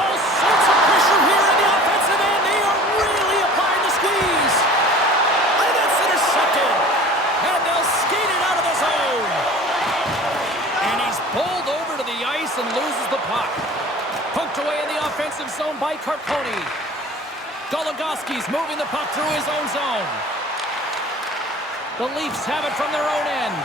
All sorts of pressure here in the offensive end. They are really applying the squeeze. And that's intercepted. And they'll skate it out of the zone. And he's bowled over to the ice and loses the puck. Poked away in the offensive zone by Carcone. Goligoski's moving the puck through his own zone. The Leafs have it from their own end.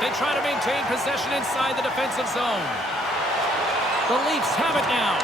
They try to maintain possession inside the defensive zone. The Leafs have it now.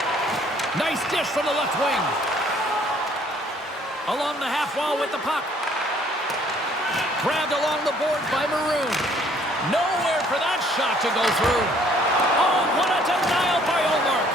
Nice dish from the left wing. Along the half wall with the puck. Grabbed along the boards by Maroon. Nowhere for that shot to go through. Oh, what a denial by Ullmark.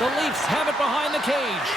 The Leafs have it behind the cage.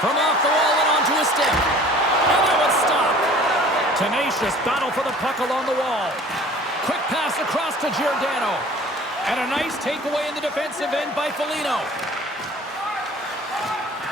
From off the wall and onto a stick. And that was stopped. Tenacious battle for the puck along the wall. Quick pass across to Giordano. And a nice takeaway in the defensive end by Foligno.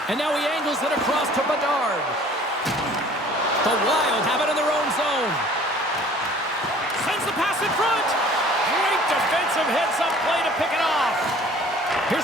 And now he angles it across to Bedard. The Wild have it in their own zone.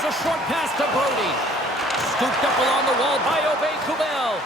a short pass to Brody. Scooped up along the wall by Kubel.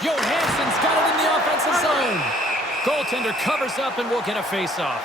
Johansson's got it in the offensive zone. Goaltender covers up and will get a face-off.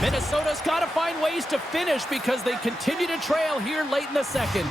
Minnesota's got to find ways to finish because they continue to trail here late in the second.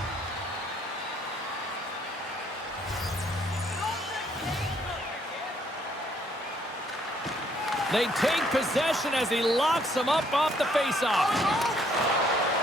They take possession as he locks him up off the faceoff.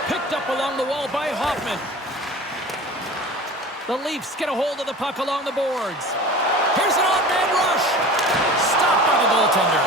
Picked up along the wall by Hoffman. The Leafs get a hold of the puck along the boards. Here's an odd-man rush. Stopped by the goaltender.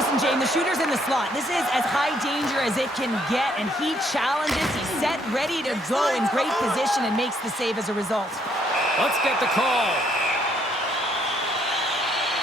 Listen, Jane, the shooter's in the slot. This is as high danger as it can get, and he challenges. He's set, ready to go in great position, and makes the save as a result. Let's get the call.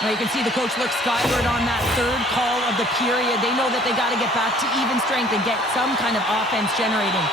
Now you can see the coach look skyward on that third call of the period. They know that they got to get back to even strength and get some kind of offense generating.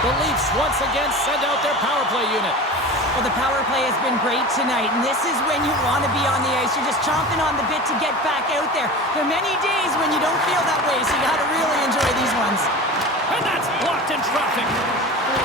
The Leafs once again send out their power play unit. Well, the power play has been great tonight, and this is when you want to be on the ice. You're just chomping on the bit to get back out there. There are many days when you don't feel that way, so you got to really enjoy these ones. And that's blocked in traffic.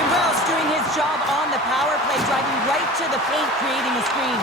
Wells doing his job on the power play, driving right to the paint, creating a screen.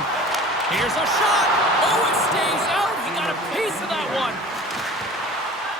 Here's a shot. Oh, it stays out. He got a piece of that one.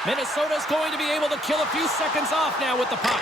Minnesota's going to be able to kill a few seconds off now with the puck.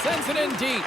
Sends it in deep.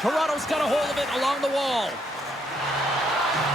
Toronto's got a hold of it along the wall.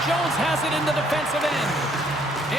Jones has it in the defensive end.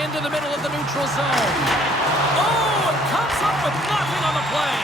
Into the middle of the neutral zone. Oh, it comes up with nothing on the play.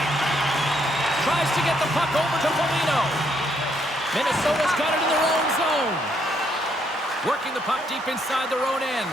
Tries to get the puck over to Foligno. Minnesota's got it in their own zone. Working the puck deep inside their own end.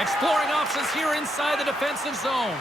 Exploring options here inside the defensive zone.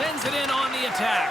Sends it in on the attack.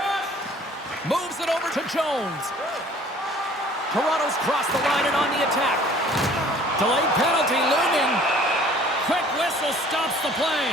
Moves it over to Jones. Toronto's crossed the line and on the attack. Delayed penalty looming. Quick whistle stops the play.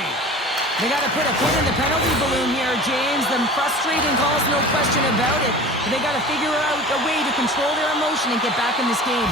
They got to put a pin in the penalty balloon here, James. The frustrating calls, no question about it. But they got to figure out a way to control their emotion and get back in this game.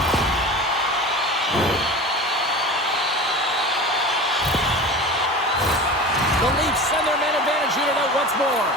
The Leafs send their man advantage unit out once more.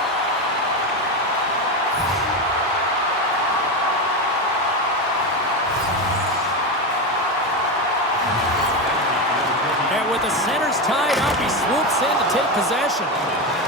And with the centers tied up, he swoops in to take possession.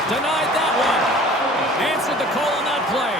Denied that one. Answered the call on that play.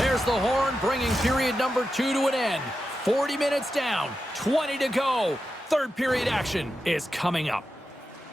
There's the horn, bringing period number 2 to an end. 40 minutes down, 20 to go. Third period action is coming up.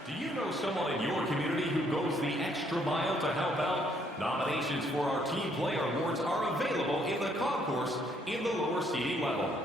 Do you know someone in your community who goes the extra mile to help out? Nominations for our Team Player Awards are available in the concourse in the lower seating level.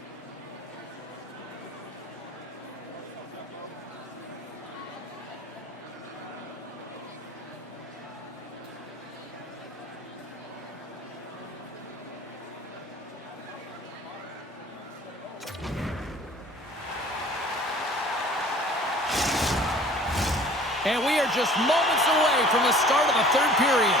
And we are just moments away from the start of the third period.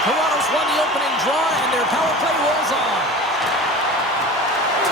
Toronto's won the opening draw, and their power play rolls on.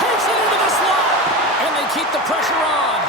Takes it into the slot, and they keep the pressure on.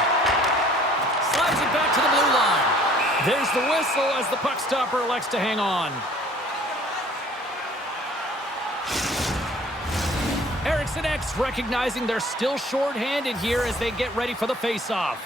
Slides it back to the blue line. There's the whistle as the puck stopper elects to hang on. Eriksson X recognizing they're still short-handed here as they get ready for the face-off.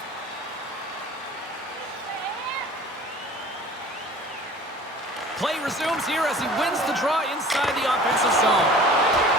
Play resumes here as he wins the draw inside the offensive zone.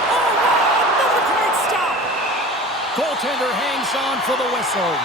Oh, wow! Another great stop! Goaltender hangs on for the whistle.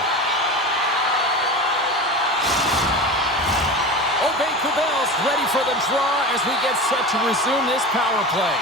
Kubel's ready for the draw as we get set to resume this power play.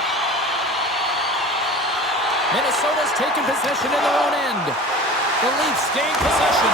Minnesota's taken possession in their own end. The Leafs gain possession.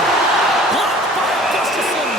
Blocked by Gustafsson.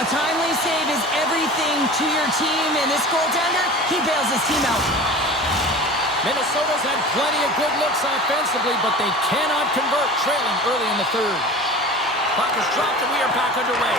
A timely save is everything to your team, and this goaltender, he bails his team out. Minnesota's had plenty of good looks offensively, but they cannot convert, trailing early in the third. Puck is dropped, and we are back underway.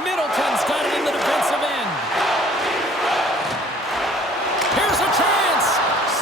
Middleton's got it in the defensive end. Here's a chance.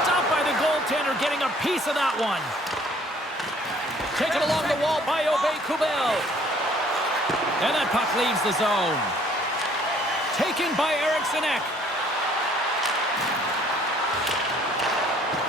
Stopped by the goaltender, getting a piece of that one. Taken along the wall by Kubel. And that puck leaves the zone. Taken by Eriksson Ek.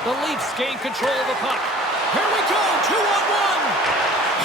The Leafs gain control of the puck. Here we go, 2-on-1.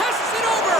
Passes it over.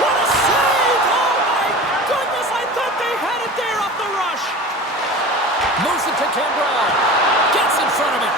What a save! Oh my goodness, I thought they had it there off the rush. Moves it to Canberra. Gets in front of it.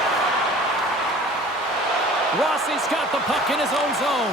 Rossi's got the puck in his own zone.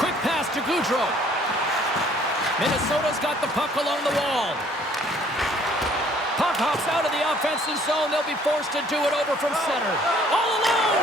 Quick pass to Gaudreau. Minnesota's got the puck along the wall. Puck hops out of the offensive zone. They'll be forced to do it over from center. All alone!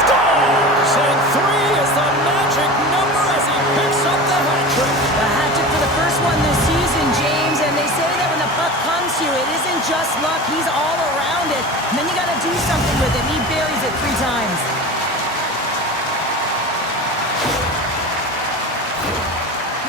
Scores! And 3 is the magic number as he picks up the hat trick. The hat trick for the first one this season, James. And they say that when the puck comes to you, it isn't just luck. He's all around it. And then you got to do something with it. And he buries it 3 times.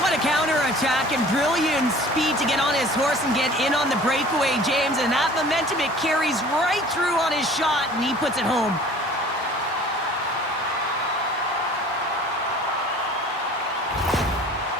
What a counter-attack and brilliant speed to get on his horse and get in on the breakaway, James. And that momentum, it carries right through on his shot, and he puts it home.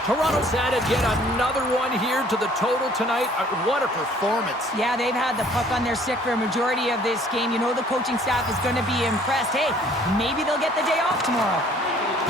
Toronto's added yet another one here to the total tonight. What a performance. Yeah, they've had the puck on their stick for a majority of this game. You know the coaching staff is going to be impressed. Hey, maybe they'll get the day off tomorrow.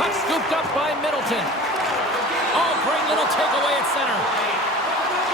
Puck scooped up by Middleton. Oh, great little takeaway at center.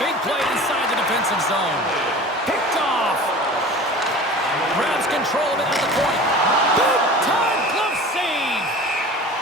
Big play inside the defensive zone. Picked off. Grabs control of it at the point. Big time glove save.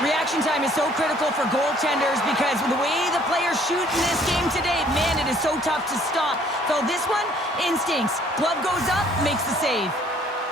Reaction time is so critical for goaltenders because the way the players shoot in this game today, man, it is so tough to stop. So this one, instincts. Glove goes up, makes the save.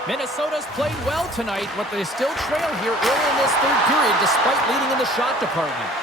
Minnesota's played well tonight, but they still trail here early in this third period despite leading in the shot department.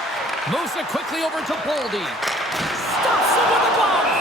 Moves it quickly over to Boldy. Stops it with a glove.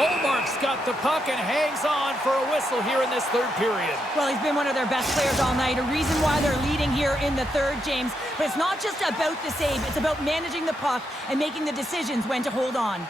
Olmark's got the puck and hangs on for a whistle here in this third period. Well, he's been one of their best players all night. A reason why they're leading here in the third, James. But it's not just about the save. It's about managing the puck and making the decisions when to hold on.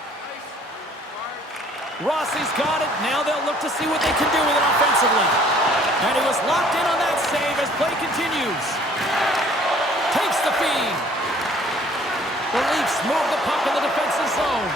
Rossi's got it. Now they'll look to see what they can do with it offensively. And he was locked in on that save as play continues. Takes the feed. The Leafs move the puck in the defensive zone.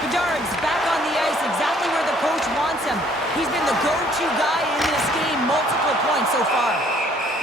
Bedard's back on the ice exactly where the coach wants him. He's been the go-to guy in this game, multiple points so far.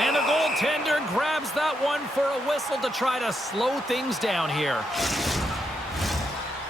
And the goaltender grabs that one for a whistle to try to slow things down here.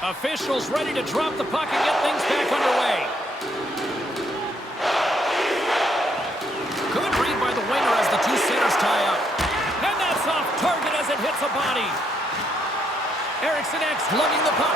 Officials ready to drop the puck and get things back underway. Good read by the winger as the 2 centers tie up. And that's off target as it hits a body. Eriksson X lugging the puck.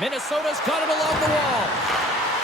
Minnesota's got it along the wall.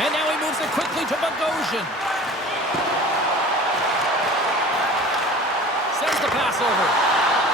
And now he moves it quickly to Bogosian. Sends the pass over.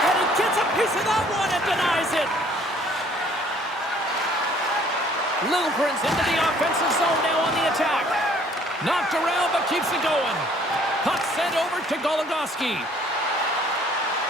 And he gets a piece of that one and denies it. Lilgren's into the offensive zone now on the attack. Knocked around but keeps it going. Puck sent over to Goligoski.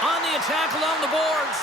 On the attack along the boards.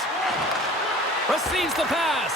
Receives the pass.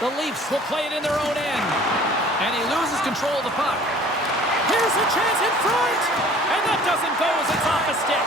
The Leafs will play it in their own end. And he loses control of the puck. Here's a chance in front. And that doesn't go as it's off a stick.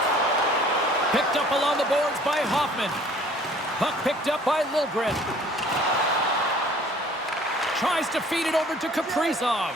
Picked up along the boards by Hoffman. Puck picked up by Liljegren. Tries to feed it over to Kaprizov.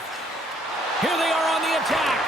Here they are on the attack.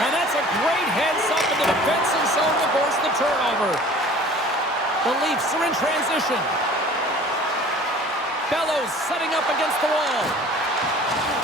And that's a great heads-up in the defensive zone to force the turnover. The Leafs are in transition. Bellows setting up against the wall.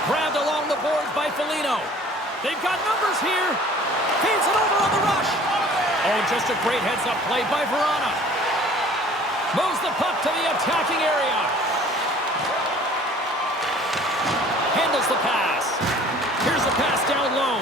Grabbed along the boards by Foligno. They've got numbers here. Feeds it over on the rush. Oh, just a great heads-up play by Verona. Moves the puck to the attacking area. Handles the pass. Here's a pass down low.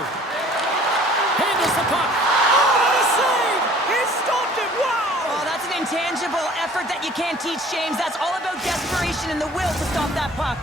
Handles the puck. Oh, what a save! He stopped it. Wow! Oh, that's an intangible effort that you can't teach, James. That's all about desperation and the will to stop that puck.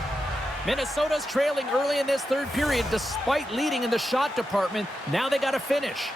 Minnesota's trailing early in this third period despite leading in the shot department. Now they got to finish.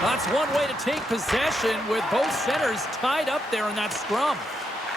That's one way to take possession with both centers tied up there in that scrum.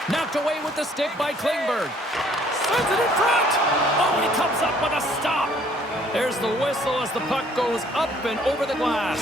Knocked away with the stick by Klingberg. Sends it in front. Oh, he comes up with a stop. There's the whistle as the puck goes up and over the glass.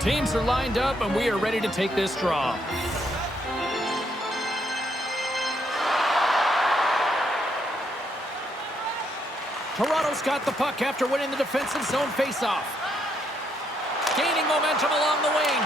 Teams are lined up and we are ready to take this draw. Toronto's got the puck after winning the defensive zone faceoff. Gaining momentum along the wing.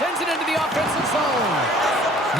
Sends it into the offensive zone.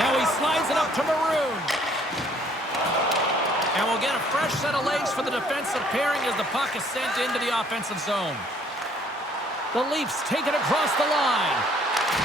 Now he slides it up to Maroon. And we'll get a fresh set of legs for the defensive pairing as the puck is sent into the offensive zone. The Leafs take it across the line.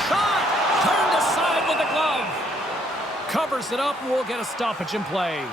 Shot! Turned aside with the glove. Covers it up and we'll get a stoppage in play.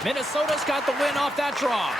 Minnesota's got the win off that draw.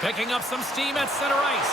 Picking up some steam at center ice.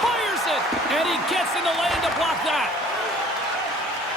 Fires it! And he gets in the lane to block that.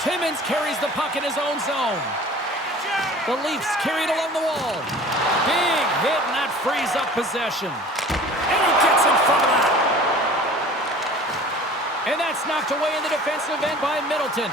Timmins carries the puck in his own zone. The Leafs carry it along the wall. Big hit, and that frees up possession. And he gets in front of that. And that's knocked away in the defensive end by Middleton.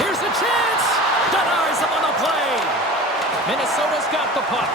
Here's the chance. Denies him on the play. Minnesota's got the puck.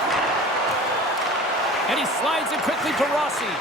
And he slides it quickly to Rossi.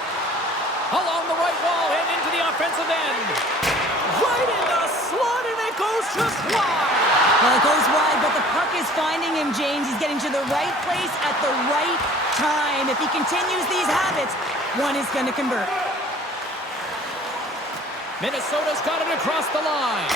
Along the right wall and into the offensive end. Right in the slot, and it goes just wide. Well, it goes wide, but the puck is finding him, James. He's getting to the right place at the right time. If he continues these habits, one is going to convert. Minnesota's got it across the line.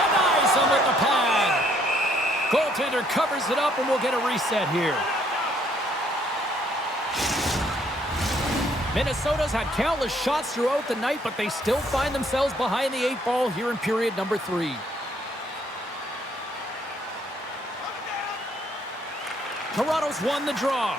Denies him with the pad. Goaltender covers it up, and we'll get a reset here. Minnesota's had countless shots throughout the night, but they still find themselves behind the 8 ball here in period number 3. Toronto's won the draw.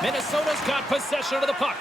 Minnesota's got possession of the puck.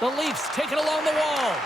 The Leafs take it along the wall.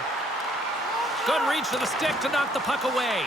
Good reach to the stick to knock the puck away.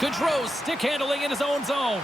Gaudreau's stick handling in his own zone.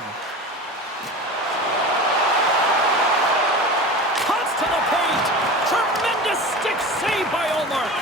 Cuts to the paint. Tremendous stick save by Ullmark.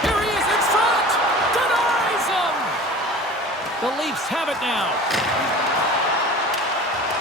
Here he is in front. Denies him. The Leafs have it now.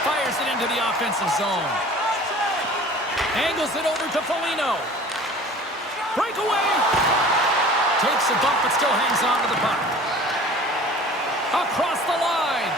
Fires it into the offensive zone. Angles it over to Foligno. Breakaway. Takes a bump but still hangs on to the puck. Across the line.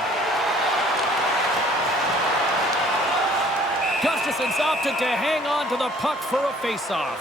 Gustafson's opted to hang on to the puck for a faceoff.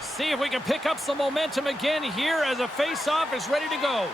See if we can pick up some momentum again here as a faceoff is ready to go.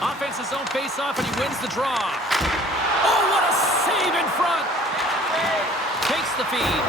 Offensive zone faceoff, and he wins the draw. Oh, what a save in front. Takes the feed.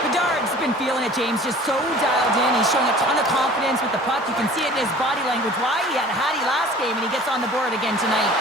Bedard's been feeling it, James, just so dialed in. He's showing a ton of confidence with the puck. You can see it in his body language. Why? He had Hattie last game, and he gets on the board again tonight.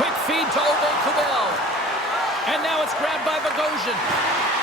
Quick feed to Ove Kubel. And now it's grabbed by Bogosian.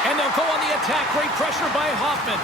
And they'll go on the attack. Great pressure by Hoffman.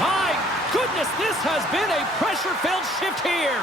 My goodness, this has been a pressure-filled shift here.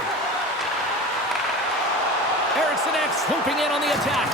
Eriksson Ek swooping in on the attack.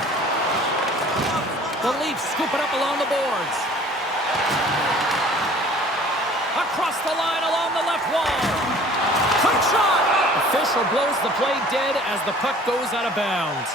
The Leafs scoop it up along the boards. Across the line along the left wall. Quick shot! Official blows the play dead as the puck goes out of bounds.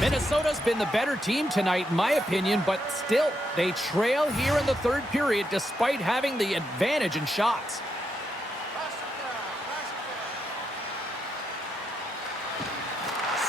Minnesota's been the better team tonight, in my opinion, but still, they trail here in the third period despite having the advantage in shots.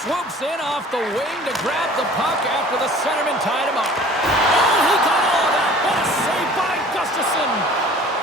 Swoops in off the wing to grab the puck after the centerman tied him up. Oh, he got all of that. What a save by Gustafsson.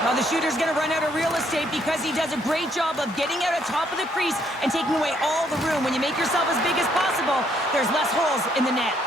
Now the shooter's going to run out of real estate because he does a great job of getting out of top of the crease and taking away all the room. When you make yourself as big as possible, there's less holes in the net.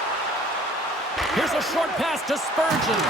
Here's a short pass to Spurgeon.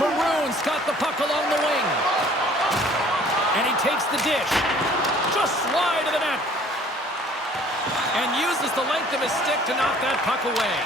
Maroon's got the puck along the wing. And he takes the dish. Just wide of the net. And uses the length of his stick to knock that puck away.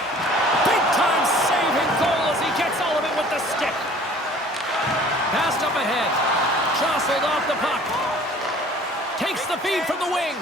Big-time saving goal as he gets all of it with the stick. Passed up ahead. Jostled off the puck. Takes the feed from the wing.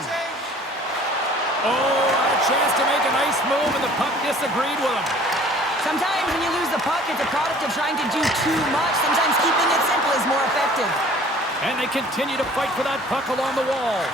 Oh, had a chance to make a nice move, and the puck disagreed with him. Sometimes when you lose the puck, it's a product of trying to do too much. Sometimes keeping it simple is more effective. And they continue to fight for that puck along the wall.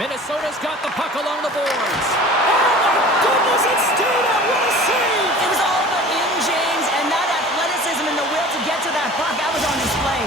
Minnesota's got the puck along the boards. Oh, my goodness, it's stayed out. What a save! It was all but in, James, and that athleticism and the will to get to that puck, that was on display.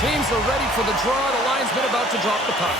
Teams are ready for the draw. The linesman about to drop the puck.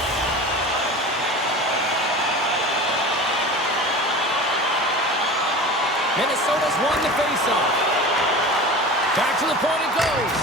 Minnesota's won the faceoff. Back to the point it goes.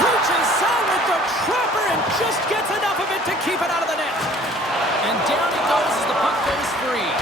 Reaches out with the trapper and just gets enough of it to keep it out of the net. And down he goes as the puck goes free.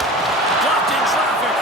Blocked in traffic.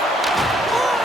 Oh!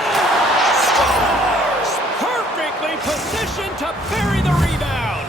Scores! Perfectly positioned to bury the rebound.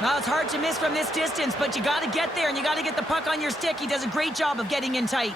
Well, it's hard to miss from this distance, but you got to get there and you got to get the puck on your stick. He does a great job of getting in tight.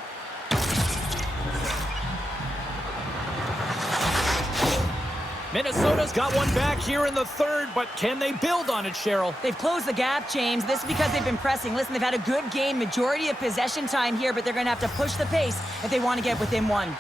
Minnesota's got one back here in the third, but can they build on it, Cheryl? They've closed the gap, James. This is because they've been pressing. Listen, they've had a good game, majority of possession time here, but they're going to have to push the pace if they want to get within one.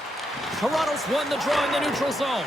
Toronto's won the draw in the neutral zone.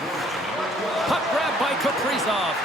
Puck grabbed by Kaprizov.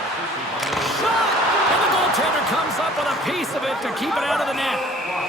Shot! And the goaltender comes up with a piece of it to keep it out of the net.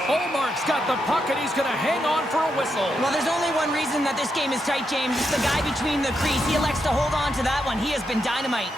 Olmark's got the puck, and he's going to hang on for a whistle. Well, there's only one reason that this game is tight, James. It's the guy between the crease. He elects to hold on to that one. He has been dynamite.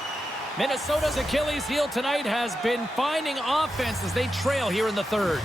Minnesota's Achilles heel tonight has been finding offense as they trail here in the third.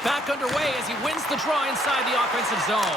Back underway as he wins the draw inside the offensive zone.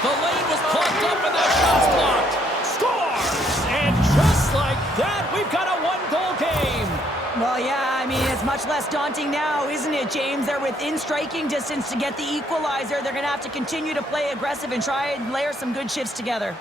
The lane was plugged up and that shot's blocked. Scores! And just like that, we've got a one-goal game. Well, yeah, I mean, it's much less daunting now, isn't it, James? They're within striking distance to get the equalizer. They're going to have to continue to play aggressive and try and layer some good shifts together.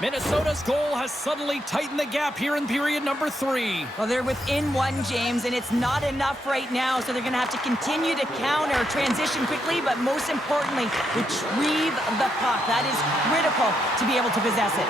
Minnesota's goal has suddenly tightened the gap here in period number 3. Well, they're within one, James, and it's not enough right now, so they're going to have to continue to counter, transition quickly, but most importantly, retrieve the puck. That is critical to be able to possess it.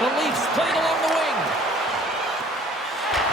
The Leafs played along the wing.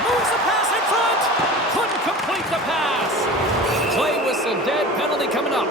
Moves the pass in front. Couldn't complete the pass. Play whistle dead. Penalty coming up.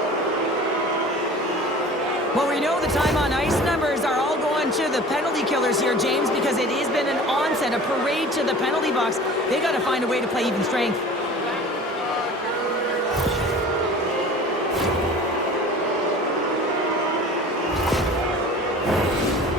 Well, we know the time on ice numbers are all going to the penalty killers here, James, because it has been an onset, a parade to the penalty box. They got to find a way to play even strength.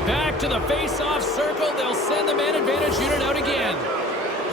Back to the face-off circle. They'll send the man advantage unit out again.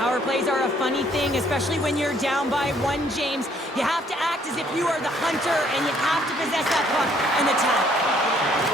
Power plays are a funny thing, especially when you're down by one, James. You have to act as if you are the hunter, and you have to possess that puck and attack.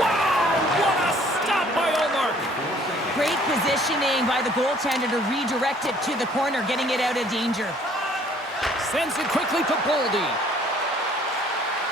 Wow! What a stop by Olmark! Great positioning by the goaltender to redirect it to the corner, getting it out of danger. Sends it quickly to Boldy.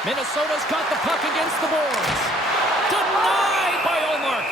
Minnesota's got the puck against the boards. Denied by Olmark.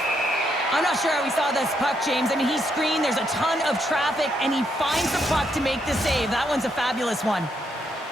I'm not sure how we saw this puck, James. I mean, he screened, there's a ton of traffic, and he finds the puck to make the save. That one's a fabulous one.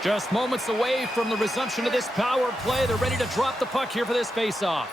Just moments away from the resumption of this power play. They're ready to drop the puck here for this faceoff.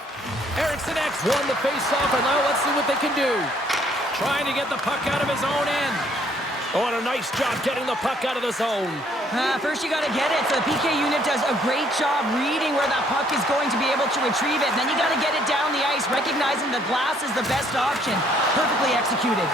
Eriksson X won the faceoff, and now let's see what they can do. Trying to get the puck out of his own end. Oh, and a nice job getting the puck out of the zone. First you got to get it, so the PK unit does a great job reading where that puck is going to be able to retrieve it. And then you got to get it down the ice, recognizing the glass is the best option. Perfectly executed.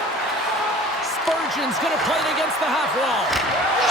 Spurgeon's going to play it against the half wall.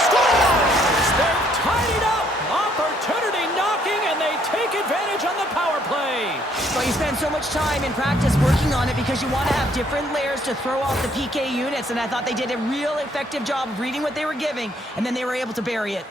Scores! They've tied it up. Opportunity knocking, and they take advantage on the power play. Well, you spend so much time in practice working on it because you want to have different layers to throw off the PK units, and I thought they did a real effective job of reading what they were giving, and then they were able to bury it.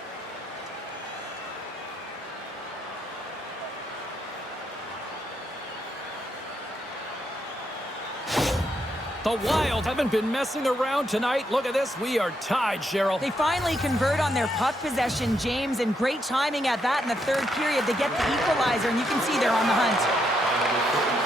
The Wild haven't been messing around tonight. Look at this. We are tied, Cheryl. They finally convert on their puck possession, James, and great timing at that in the third period. They get the equalizer, and you can see they're on the hunt.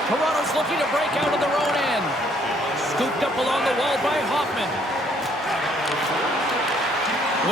Toronto's looking to break out of their own end. Scooped up along the wall by Hoffman.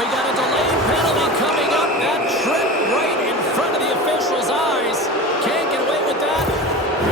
We got a delayed penalty coming up. That trip right in front of the official's eyes. Can't get away with that.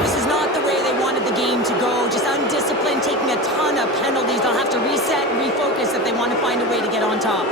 This is not the way they wanted the game to go. Just undisciplined, taking a ton of penalties. They'll have to reset and refocus if they want to find a way to get on top.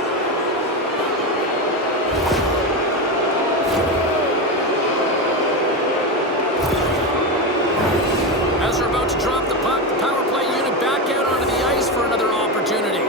As they're about to drop the puck, the power play unit back out onto the ice for another opportunity.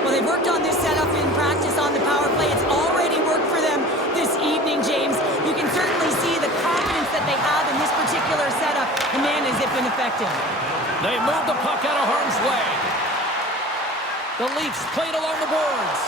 Well, they've worked on this setup in practice on the power play. It's already worked for them this evening, James. You can certainly see the confidence that they have in this particular setup. And man, has it been effective. They move the puck out of harm's way. The Leafs played along the boards.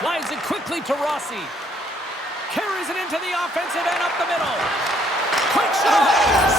Slides it quickly to Rossi. Carries it into the offensive end up the middle. Quick shot!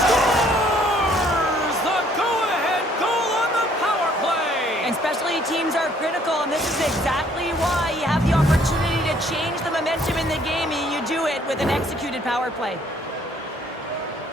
Scores! The go-ahead goal on the power play! And specialty teams are critical, and this is exactly why you have the opportunity to change the momentum in the game, and you do it with an executed power play.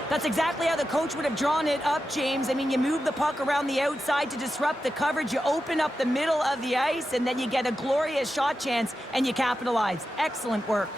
That's exactly how the coach would have drawn it up, James. I mean, you move the puck around the outside to disrupt the coverage, you open up the middle of the ice, and then you get a glorious shot chance, and you capitalize. Excellent work.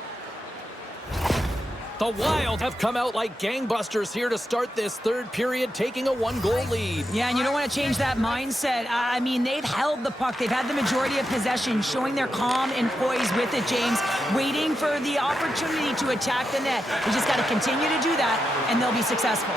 The Wild have come out like gangbusters here to start this third period, taking a one-goal lead. Yeah, and you don't want to change that mindset. I mean, they've held the puck. They've had the majority of possession, showing their calm and poise with it, James, waiting for the opportunity to attack the net. They just got to continue to do that, and they'll be successful.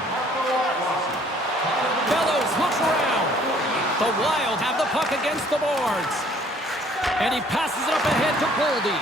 Bellows looks around. The Wild have the puck against the boards. And he passes it up ahead to Boldy.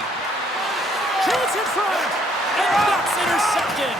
Shoots in front. And that's intercepted.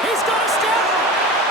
He's got a step.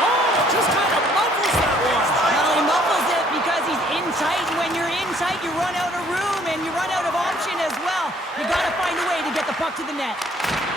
Oh, just kind of muffles that one. Well, he muffles it because he's in tight. And when you're in tight, you run out of room and you run out of option as well. You got to find a way to get the puck to the net.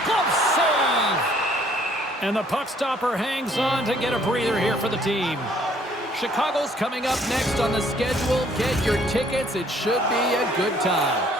Glove save. And the puck stopper hangs on to get a breather here for the team. Chicago's coming up next on the schedule. Get your tickets. It should be a good time.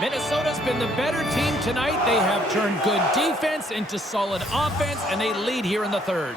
Minnesota's been the better team tonight. They have turned good defense into solid offense, and they lead here in the third.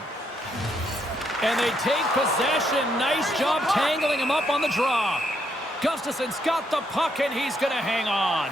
And they take possession. Nice job tangling him up on the draw. Gustafsson's got the puck, and he's going to hang on.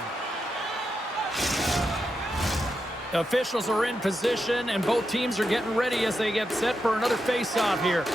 Officials are in position, and both teams are getting ready as they get set for another face-off here.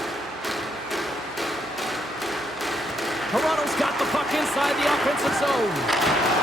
Toronto's got the puck inside the offensive zone.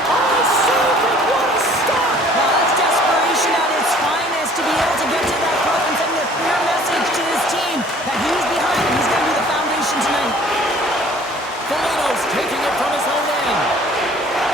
Oh, save it! What a stop! Well, that's desperation at its finest to be able to get to that puck and send a clear message to his team that he's behind and he's going to be the foundation tonight. Foligno's taking it from his own end.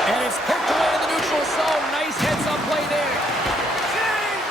And it's poked away in the neutral zone. Nice heads-up play there.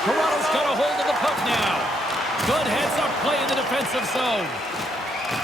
Toronto's got a hold of the puck now. Good heads-up play in the defensive zone.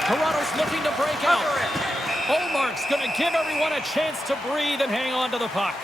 Toronto's looking to break out. Olmark's going to give everyone a chance to breathe and hang on to the puck.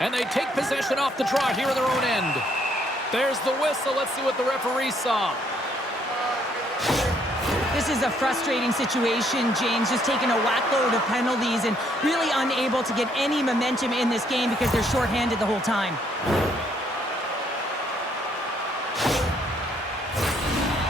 And they take possession off the draw here in their own end. There's the whistle. Let's see what the referee saw. This This is a frustrating situation, James, just taking a whack-load of penalties and really unable to get any momentum in this game because they're shorthanded the whole time.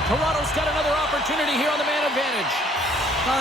Toronto's got another opportunity here on the man advantage.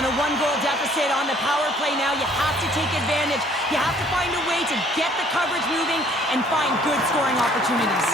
On a one-goal deficit on the power play now, you have to take advantage. You have to find a way to get the coverage moving and find good scoring opportunities.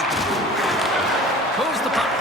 Moves the puck.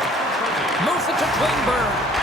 Moves it to Klingberg.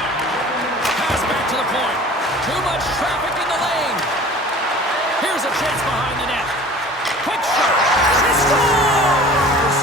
Pass back to the point. Too much traffic in the lane. Here's a chance behind the net. Quick shot. She scores!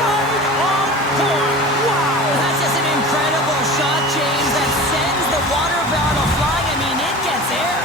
Right on point. Wow! That's just an incredible shot, James, that sends the water bottle flying. I mean, it gets air.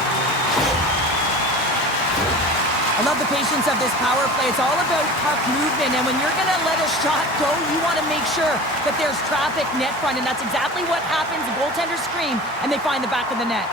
I love the patience of this power play. It's all about puck movement, and when you're going to let a shot go, you want to make sure that there's traffic net front, and that's exactly what happens. The goaltenders scream, and they find the back of the net.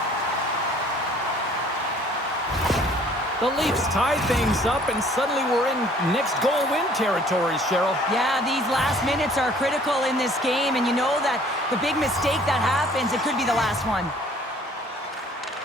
The Leafs tie things up, and suddenly we're in next goal win territory, Cheryl. Yeah, these last minutes are critical in this game, and you know that the big mistake that happens, it could be the last one.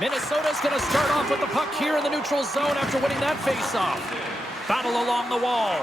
Minnesota's going to start off with the puck here in the neutral zone after winning that faceoff. Battle along the wall.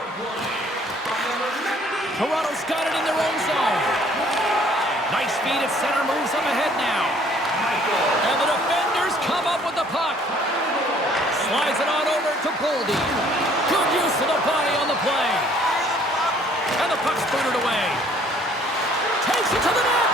Toronto's got it in their own zone. Nice feed at center, moves up ahead now. And the defenders come up with the puck. Slides it on over to Boldy. Good use of the body on the play. And the puck's booted away. Takes it to the net.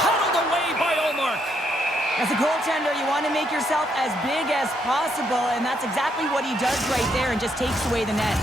Huddled away by Ullmark. As a goaltender, you want to make yourself as big as possible, and that's exactly what he does right there and just takes away the net.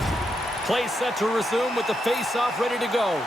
Play set to resume with the face-off ready to go.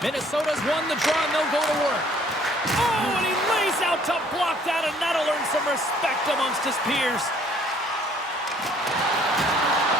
Minnesota's won the draw, and they'll go to work. Oh, and he lays out to block that, and that'll earn some respect amongst his peers.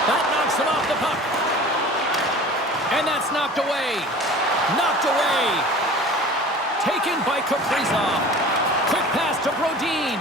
That knocks him off the puck. And that's knocked away. Knocked away. Taken by Kaprizov. Quick pass to Brodin.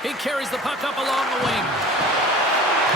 He carries the puck up along the wing.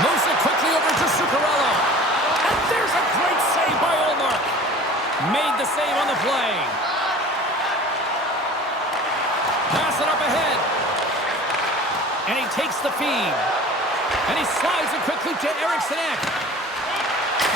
Moves it quickly over to Zuccarello. And there's a great save by Ullmark. Made the save on the play. Pass it up ahead. And he takes the feed. And he slides it quickly to Eriksson Ek.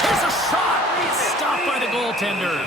There's a shot. Stopped by the goaltender.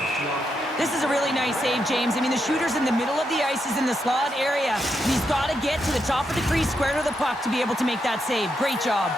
This is a really nice save, James. I mean, the shooter's in the middle of the ice. He's in the slot area. He's got to get to the top of the crease, square to the puck to be able to make that save. Great job.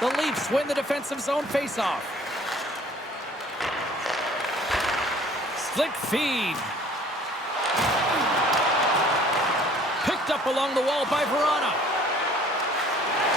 The Leafs win the defensive zone faceoff. Slick feed. Picked up along the wall by Verona.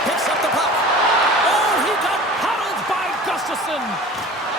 Picks up the puck. Oh, he got paddled by Gustafsson.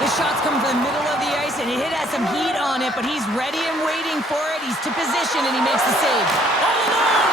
The shot's coming from the middle of the ice, and it has some heat on it, but he's ready and waiting for it. He's to position, and he makes the save. All alone!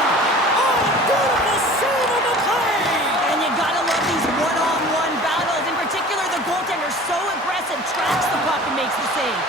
Oh, beautiful save on the play! And you gotta love these one-on-one battles. In particular, the goaltender so aggressive, tracks the puck and makes the save.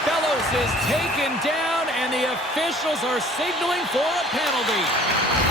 Bellows is taken down, and the officials are signaling for a penalty.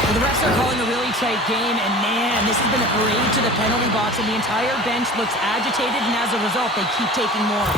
Well, the refs are calling a really tight game, and man, this has been a parade to the penalty box, and the entire bench looks agitated, and as a result, they keep taking more.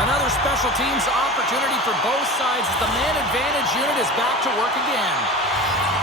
Another special teams opportunity for both sides as the man advantage unit is back to work again.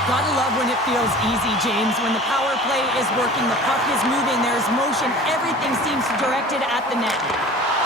Gotta love when it feels easy, James. When the power play is working, the puck is moving, there's motion, everything seems directed at the net.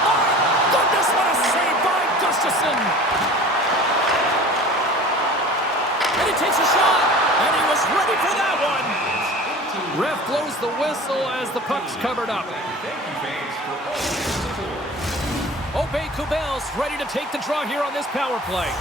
Oh, goodness, what a save by Gustafsson! And he takes a shot, and he was ready for that one. Ref blows the whistle as the puck's covered up. Obey Kubel's ready to take the draw here on this power play.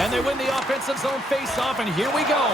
And they win the offensive zone face-off, and here we go.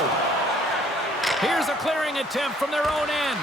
Here's a clearing attempt from their own end.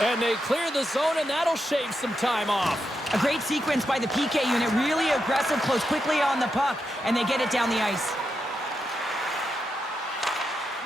And they clear the zone, and that'll shave some time off. A great sequence by the PK unit, really aggressive, close quickly on the puck, and they get it down the ice.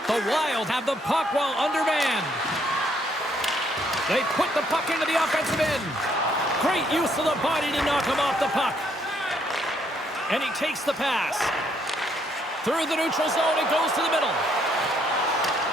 The Wild have the puck while undermanned. They put the puck into the offensive end. Great use of the body to knock him off the puck. And he takes the pass. Through the neutral zone, it goes to the middle.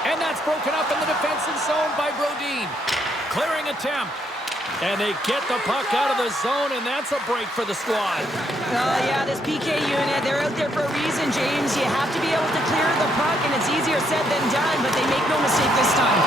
And that's broken up in the defensive zone by Brodin. Clearing attempt. And they get the puck out of the zone, and that's a break for the squad. Yeah, this PK unit, they're out there for a reason, James. You have to be able to clear the puck, and it's easier said than done, but they make no mistake this time.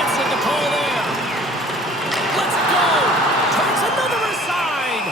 Answered the call there. Let's go. Turns another aside.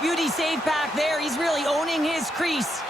Beauty save back there. He's really owning his crease.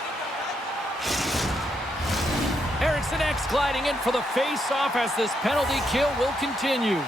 Eriksson Ek gliding in for the face-off as this penalty kill will continue.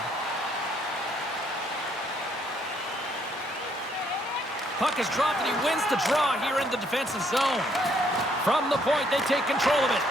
Puck is dropped and he wins the draw here in the defensive zone. From the point, they take control of it.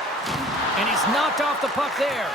And he's knocked off the puck there.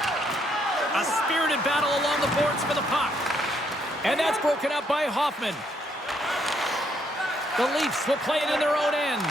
A spirited battle along the boards for the puck. And that's broken up by Hoffman. The Leafs will play it in their own end.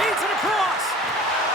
Feeds it across.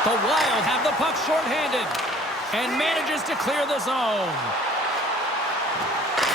The Wild have the puck shorthanded and manages to clear the zone.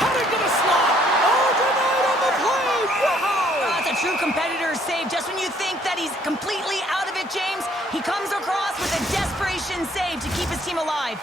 Cutting to the slot. Oh, denied on the play. Wow! That's a true competitor's save. Just when you think that he's completely out of it, James, he comes across with a desperation save to keep his team alive.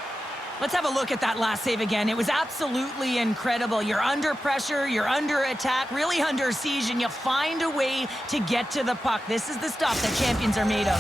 Let's have a look at that last save again. It was absolutely incredible. You're under pressure, you're under attack, really under siege, and you find a way to get to the puck. This is the stuff that champions are made of.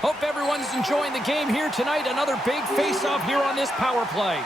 Hope everyone's enjoying the game here tonight. Another big face-off here on this power play.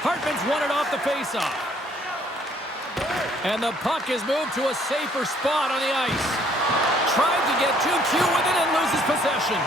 Hartman's won it off the face-off. And the puck is moved to a safer spot on the ice. Tried to get too cute with it and loses possession.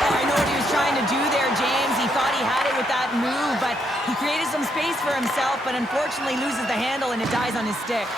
Oh, I know what he was trying to do there, James. He thought he had it with that move, but he created some space for himself, but unfortunately loses the handle and it dies on his stick.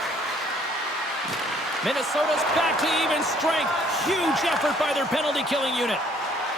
Minnesota's back to even strength. Huge effort by their penalty-killing unit.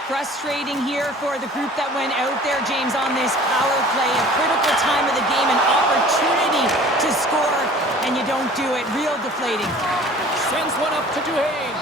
Frustrating here for the group that went out there, James, on this power play. A critical time of the game, an opportunity to score, and you don't do it. Real deflating. Sends one up to Duhane.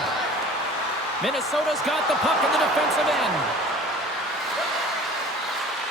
Minnesota's got the puck in the defensive end.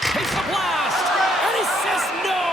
Takes the blast, and he says no.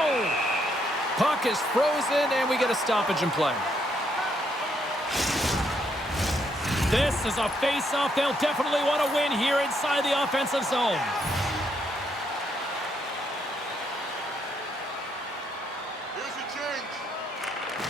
Puck is frozen, and we get a stoppage in play. This is a face-off they'll definitely want to win here inside the offensive zone. Here's a change.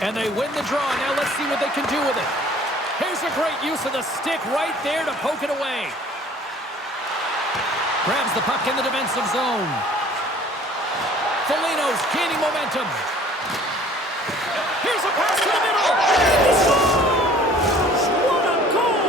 And they win the draw. Now let's see what they can do with it. Here's a great use of the stick right there to poke it away. Grabs the puck in the defensive zone. Foligno's gaining momentum. Here's a pass to the middle. And he scores! What a goal!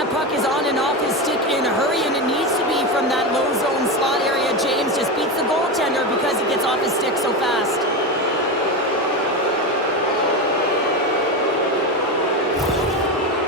That puck is on and off his stick in a hurry, and it needs to be from that low zone slot area. James just beats the goaltender because he gets off his stick so fast.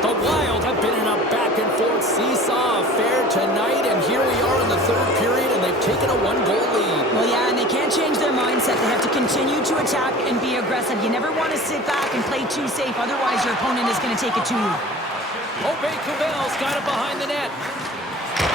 The Wild have been in a back-and-forth seesaw affair tonight, and here we are in the third period, and they've taken a one-goal lead. Well, yeah, and they can't change their mindset. They have to continue to attack and be aggressive. You never want to sit back and play too safe, otherwise your opponent is going to take it to you. Obey Kubel's got it behind the net.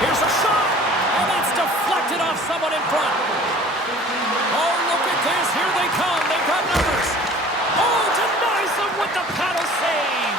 Here's a shot, and that's deflected off someone in front. Oh, look at this. Here they come. They've got numbers. Oh, denies them with the paddle save.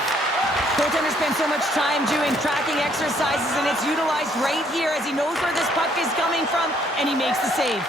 Goaltender spends so much time doing tracking exercises, and it's utilized right here as he knows where this puck is coming from, and he makes the save.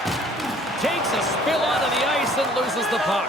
Takes a spill onto the ice and loses the puck.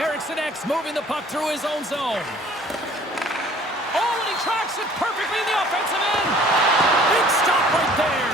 Eriksson Ek moving the puck through his own zone. Oh, and he tracks it perfectly in the offensive end. Big stop right there.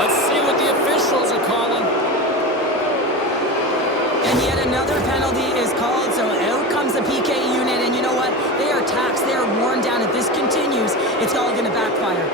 Let's see what the officials are calling. And yet another penalty is called, so out comes the PK unit, and you know what? They are taxed, they are worn down. If this continues, it's all going to backfire.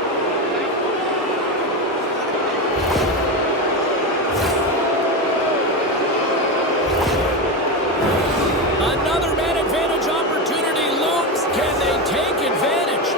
Another man advantage opportunity looms. Can they take advantage?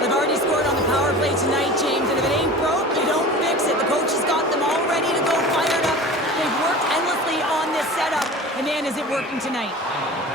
They've already scored on the power play tonight, James, and if it ain't broke, you don't fix it. The coach has got them all ready to go, fired up. They've worked endlessly on this setup. The man is working tonight.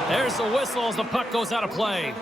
There's the whistle as the puck goes out of play.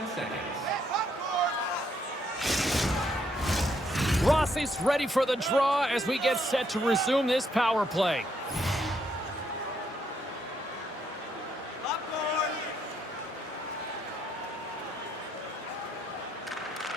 Rossi's ready for the draw as we get set to resume this power play.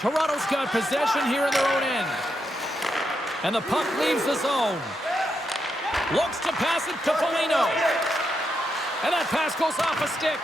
Toronto's got possession here in their own end. And the puck leaves the zone. Looks to pass it to Foligno. And that pass goes off a stick.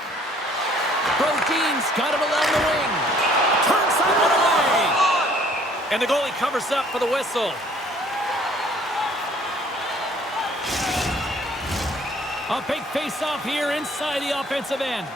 Brodin's got it along the wing. Turns that one away. And the goalie covers up for the whistle. A big face-off here inside the offensive end.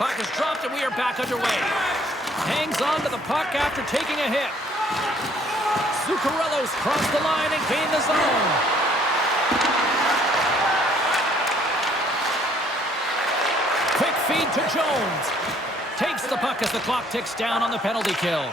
Puck is dropped and we are back underway. Hangs on to the puck after taking a hit. Zuccarello's crossed the line and gained the zone. Quick feed to Jones. Takes the puck as the clock ticks down on the penalty kill.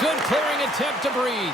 Good clearing attempt to breathe.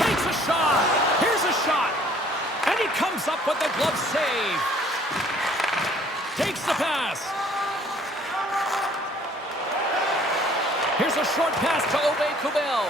Takes a shot. Here's a shot. And he comes up with the glove save. Takes the pass. Here's a short pass to Kubel.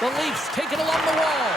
The Leafs take it along the wall.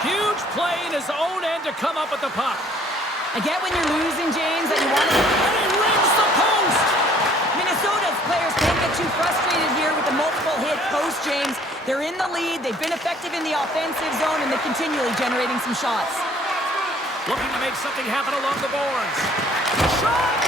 Huge play in his own end to come up with the puck. I get when you're losing, James, that you want to... And he rings the post! Minnesota's players can't get too frustrated here with the multiple hit post, James. They're in the lead, they've been effective in the offensive zone, and they're continually generating some shots. Looking to make something happen along the boards. Shot!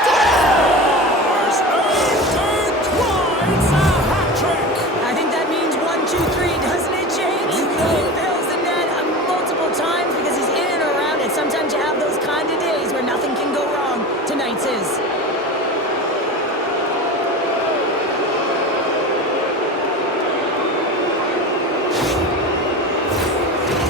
Scores! It's a hat trick! I think that means 1, 2, 3, doesn't it, James? You know it. He fills the net multiple times because he's in and around it. Sometimes you have those kind of days where nothing can go wrong. Tonight's his.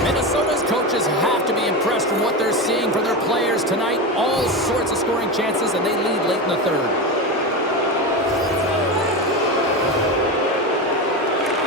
Minnesota's coaches have to be impressed from what they're seeing from their players tonight. All sorts of scoring chances, and they lead late in the third.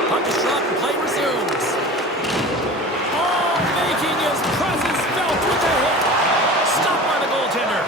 Puck is dropped and play resumes. Oh, making his presence felt with the hit. Stopped by the goaltender.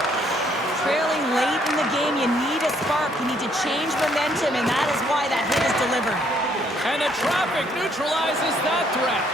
Trailing late in the game, you need a spark. You need to change momentum, and that is why that hit is delivered. And the traffic neutralizes that threat.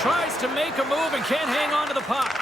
Tries to make a move and can't hang on to the puck.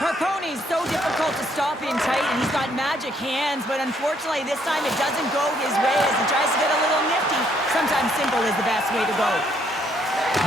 Harponi's so difficult to stop in tight, and he's got magic hands, but unfortunately this time it doesn't go his way as he tries to get a little nifty. Sometimes simple is the best way to go.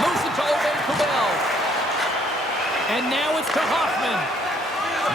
Moves it to Kubel. And now it's to Hoffman.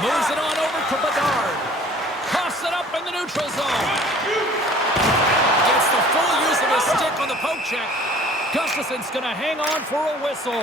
Moves it on over to Bedard. Toss it up in the neutral zone. Gets the full use of his stick on the poke check. Gustafson's going to hang on for a whistle.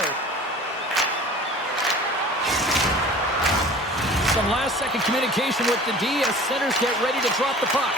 Some last-second communication with the D as centers get ready to drop the puck.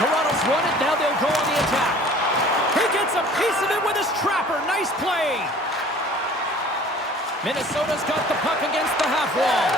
Toronto's won it. Now they'll go on the attack. He gets a piece of it with his trapper. Nice play. Minnesota's got the puck against the half wall.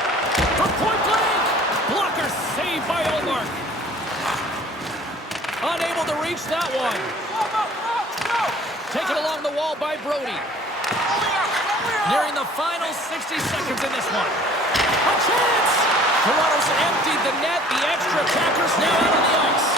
From point blank. Blocker saved by Olmark. Unable to reach that one. Taken along the wall by Brody. Nearing the final 60 seconds in this one. A chance! Toronto's emptied the net. The extra attackers now out on the ice.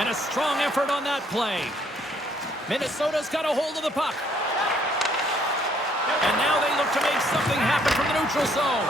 And a strong effort on that play. Minnesota's got a hold of the puck. And now they look to make something happen from the neutral zone.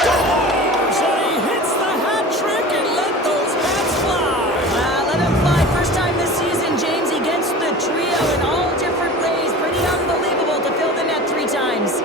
Scores! And he hits the hat trick and let those bats fly. Let him fly. First time this season, James. He gets the trio in all different ways. Pretty unbelievable to fill the net 3 times.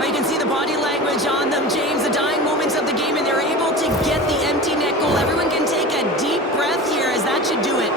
You can see the body language on them, James. The dying moments of the game, and they're able to get the empty net goal. Everyone can take a deep breath here, as that should do it.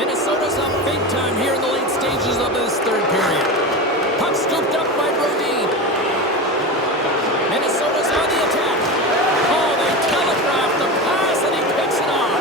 Minnesota's up big time here in the late stages of this third period. Puck scooped up by Brodin. Minnesota's on the attack. Oh, they telegraphed the pass, and he picks it off.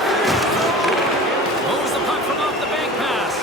Moves the puck from off the bank pass.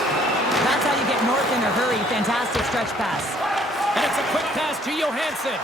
That's how you get north in a hurry. Fantastic stretch pass. And it's a quick pass to Johansson.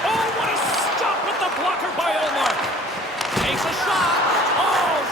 Oh, what a stop with the blocker by Olmark. Takes a shot. Oh,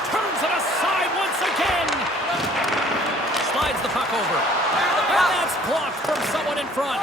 in front.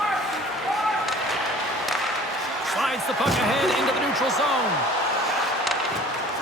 Slides the puck ahead into the neutral zone.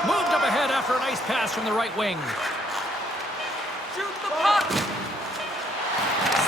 Moved up ahead after a nice pass from the right wing. Shoot the puck!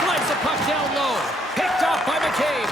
Slides the puck down low. Picked off by McCabe.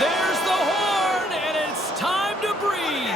There's the horn, and it's time to breathe.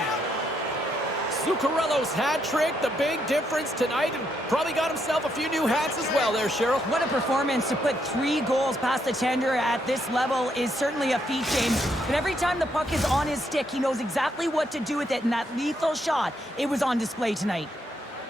Zuccarello's hat trick, the big difference tonight, and probably got himself a few new hats as well there, Cheryl. What a performance. To put 3 goals past the tender at this level is certainly a feat, James. But every time the puck is on his stick, he knows exactly what to do with it, and that lethal shot, it was on display tonight.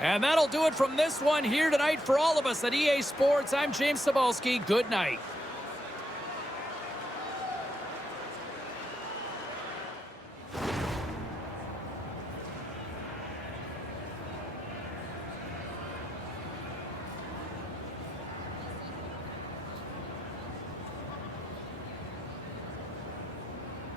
And that'll do it from this one here tonight for all of us at EA Sports. I'm James Cebulski. Good night.